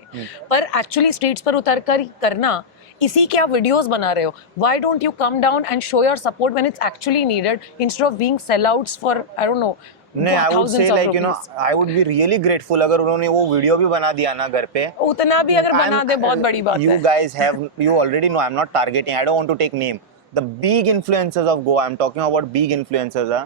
पर एक्चुअली स्ट्रीट्स पर उतर कर करना, इसी के आप वीडियोस बना रहे हो। Why don't you come down and show your support when it's actually needed instead of being sellouts for I don't know नहीं, I would thousands say of like rupees. I would be really grateful अगर उन्होंने वो वीडियो भी बना दिया ना घर पे. उतना भी अगर बना दे बहुत बड़ी बात You है. guys have, you already know, I'm not targeting, I don't want to take name. The big influencers of Goa, I'm talking about big influencers.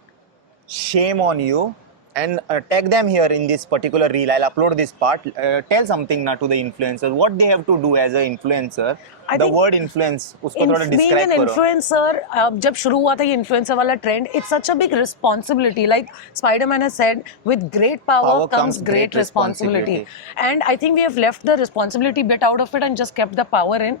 Shame on you. And tag them here in this particular reel. I'll upload this part. Tell something now to the influencers. What they have to do as an influencer. I The think word influence. उसको थोड़ा being describe an करो. influencer, जब शुरू हुआ था ये influencer वाला trend, it's such a big responsibility. Like Spider-Man has said, with great power comes great responsibility. And I think we have left the responsibility bit out of it and just kept the power in.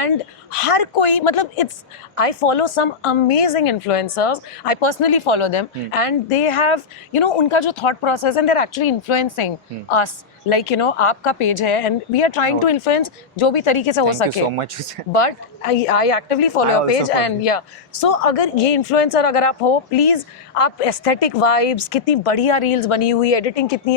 And हर कोई मतलब it's, I follow some amazing influencers. I personally follow them, and they have, you know, उनका जो thought process, and they're actually influencing us. Like, you know, आपका पेज है and we are trying to influence जो भी तरीके से हो Thank you सके. so much. But I actively follow I your also page follow. and yeah. So अगर ये influencer अगर आप हो, please आप aesthetic vibes, कितनी बढ़िया reels बनी हुई है, editing कितनी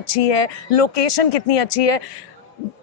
अच्छी है, location कितनी अच्छी है.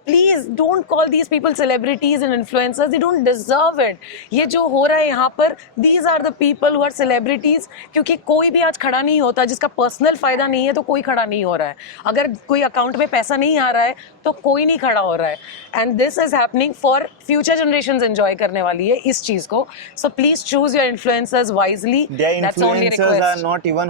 Please don't call these people celebrities and influencers. They don't deserve it. ये जो हो रहा है यहाँ पर, these are the people who are celebrities. क्योंकि कोई भी आज खड़ा नहीं होता जिसका personal फायदा नहीं है, तो कोई खड़ा नहीं हो रहा है. अगर कोई अकाउंट में पैसा नहीं आ रहा है तो कोई नहीं खड़ा हो रहा है. And this is happening for future generations enjoy करने वाली है इस चीज को. So please choose your influencers wisely. Their That's only influencers are request. not even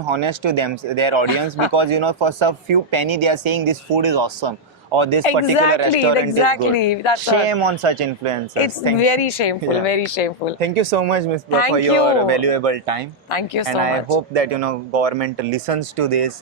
honest to them, their audience, because you know, for some few penny they are saying this food is awesome or this particular Exactly, restaurant exactly. is good. That's Shame on such influencers. It's very shameful, Yeah. very shameful. Thank you so much, Ms. Bra, for Thank your you. valuable time. Thank you And so I much. hope that you know government listens to this.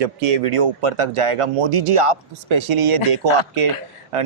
जबकि ये वीडियो ऊपर तक जाएगा, मोदी जी आप स्पेशली ये देखो, आपके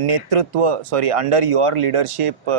नेतृत्व सॉरी अंडर योर लीडरशिप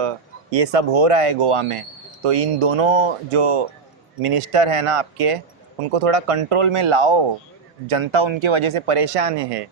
ये सब हो रहा है गोवा में, तो इन दोनों जो मिनिस्टर है ना आपके, उनको थोड़ा कंट्रोल में लाओ. जनता उनकी वजह से परेशान है.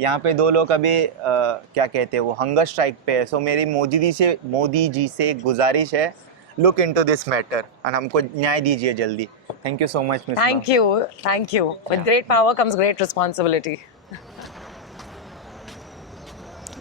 यहाँ पे 2 लोग अभी क्या कहते हैं वो हंगर स्ट्राइक पे है. सो मेरी मोदी जी से गुजारिश है, लुक इनटू दिस मैटर और हमको न्याय दीजिए जल्दी. Thank you so much miss. Thank you, thank you. With great power comes great responsibility.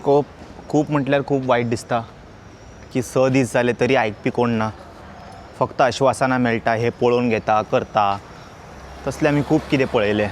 खूप म्हटल्यार खूप वाईट दिसता की 6 दीस जाले तरी आयकपी कोण ना. फक्त आश्वासनां मेळटा, हे पळोवन घेता करता, तसले आमी खूब कितें पळयलें.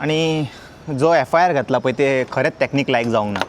आनी जो FIR घातला पळय ते खरेंच टॅक्नीक लायक जावंक ना.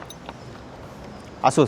आसूं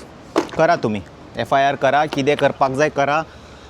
करा तुमी FIR करा, कितें करपाक जाय करा.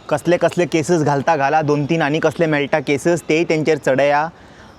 कसले कसले केसीस घाला, 2-3 आनी कसले मेळटा केसीस तेय तेंचेर चडया.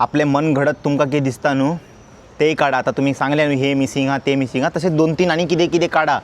आपलें मन घडत तुमकां कितें दिसता न्हू तेय काडा. आतां तुमी सांगलें न्हू हे मिसींग आहा ते मिसींग आहा, तशें 2-3 आनी कितें काडा.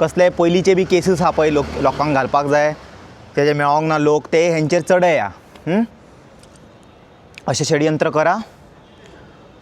कसले पयलींचे बी केसीस आहा पळय लोकांक घालपाक जाय तेजे मेळोंक ना लोक, ते हेंचेर चडया. अशें षडयंत्र करा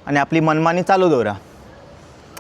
आनी आपली मनमानी चालू दवरा.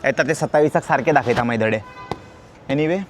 येता ते 27 सारके दाखयता मागीर धडे. Anyway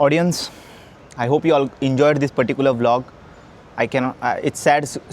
audience, I hope you all enjoyed this particular vlog. I cannot. It's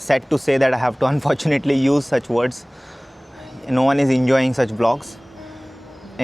sad to say that I have to unfortunately use such words. No one is enjoying such vlogs.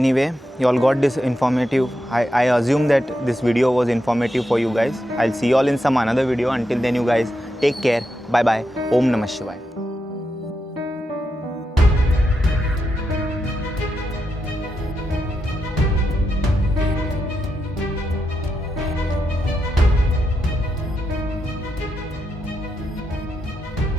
Anyway, you all got this informative. I assume that this video was informative for you guys. I'll see you all in some another video. Until then, you guys take care. Bye bye. Om Namah Shivaya.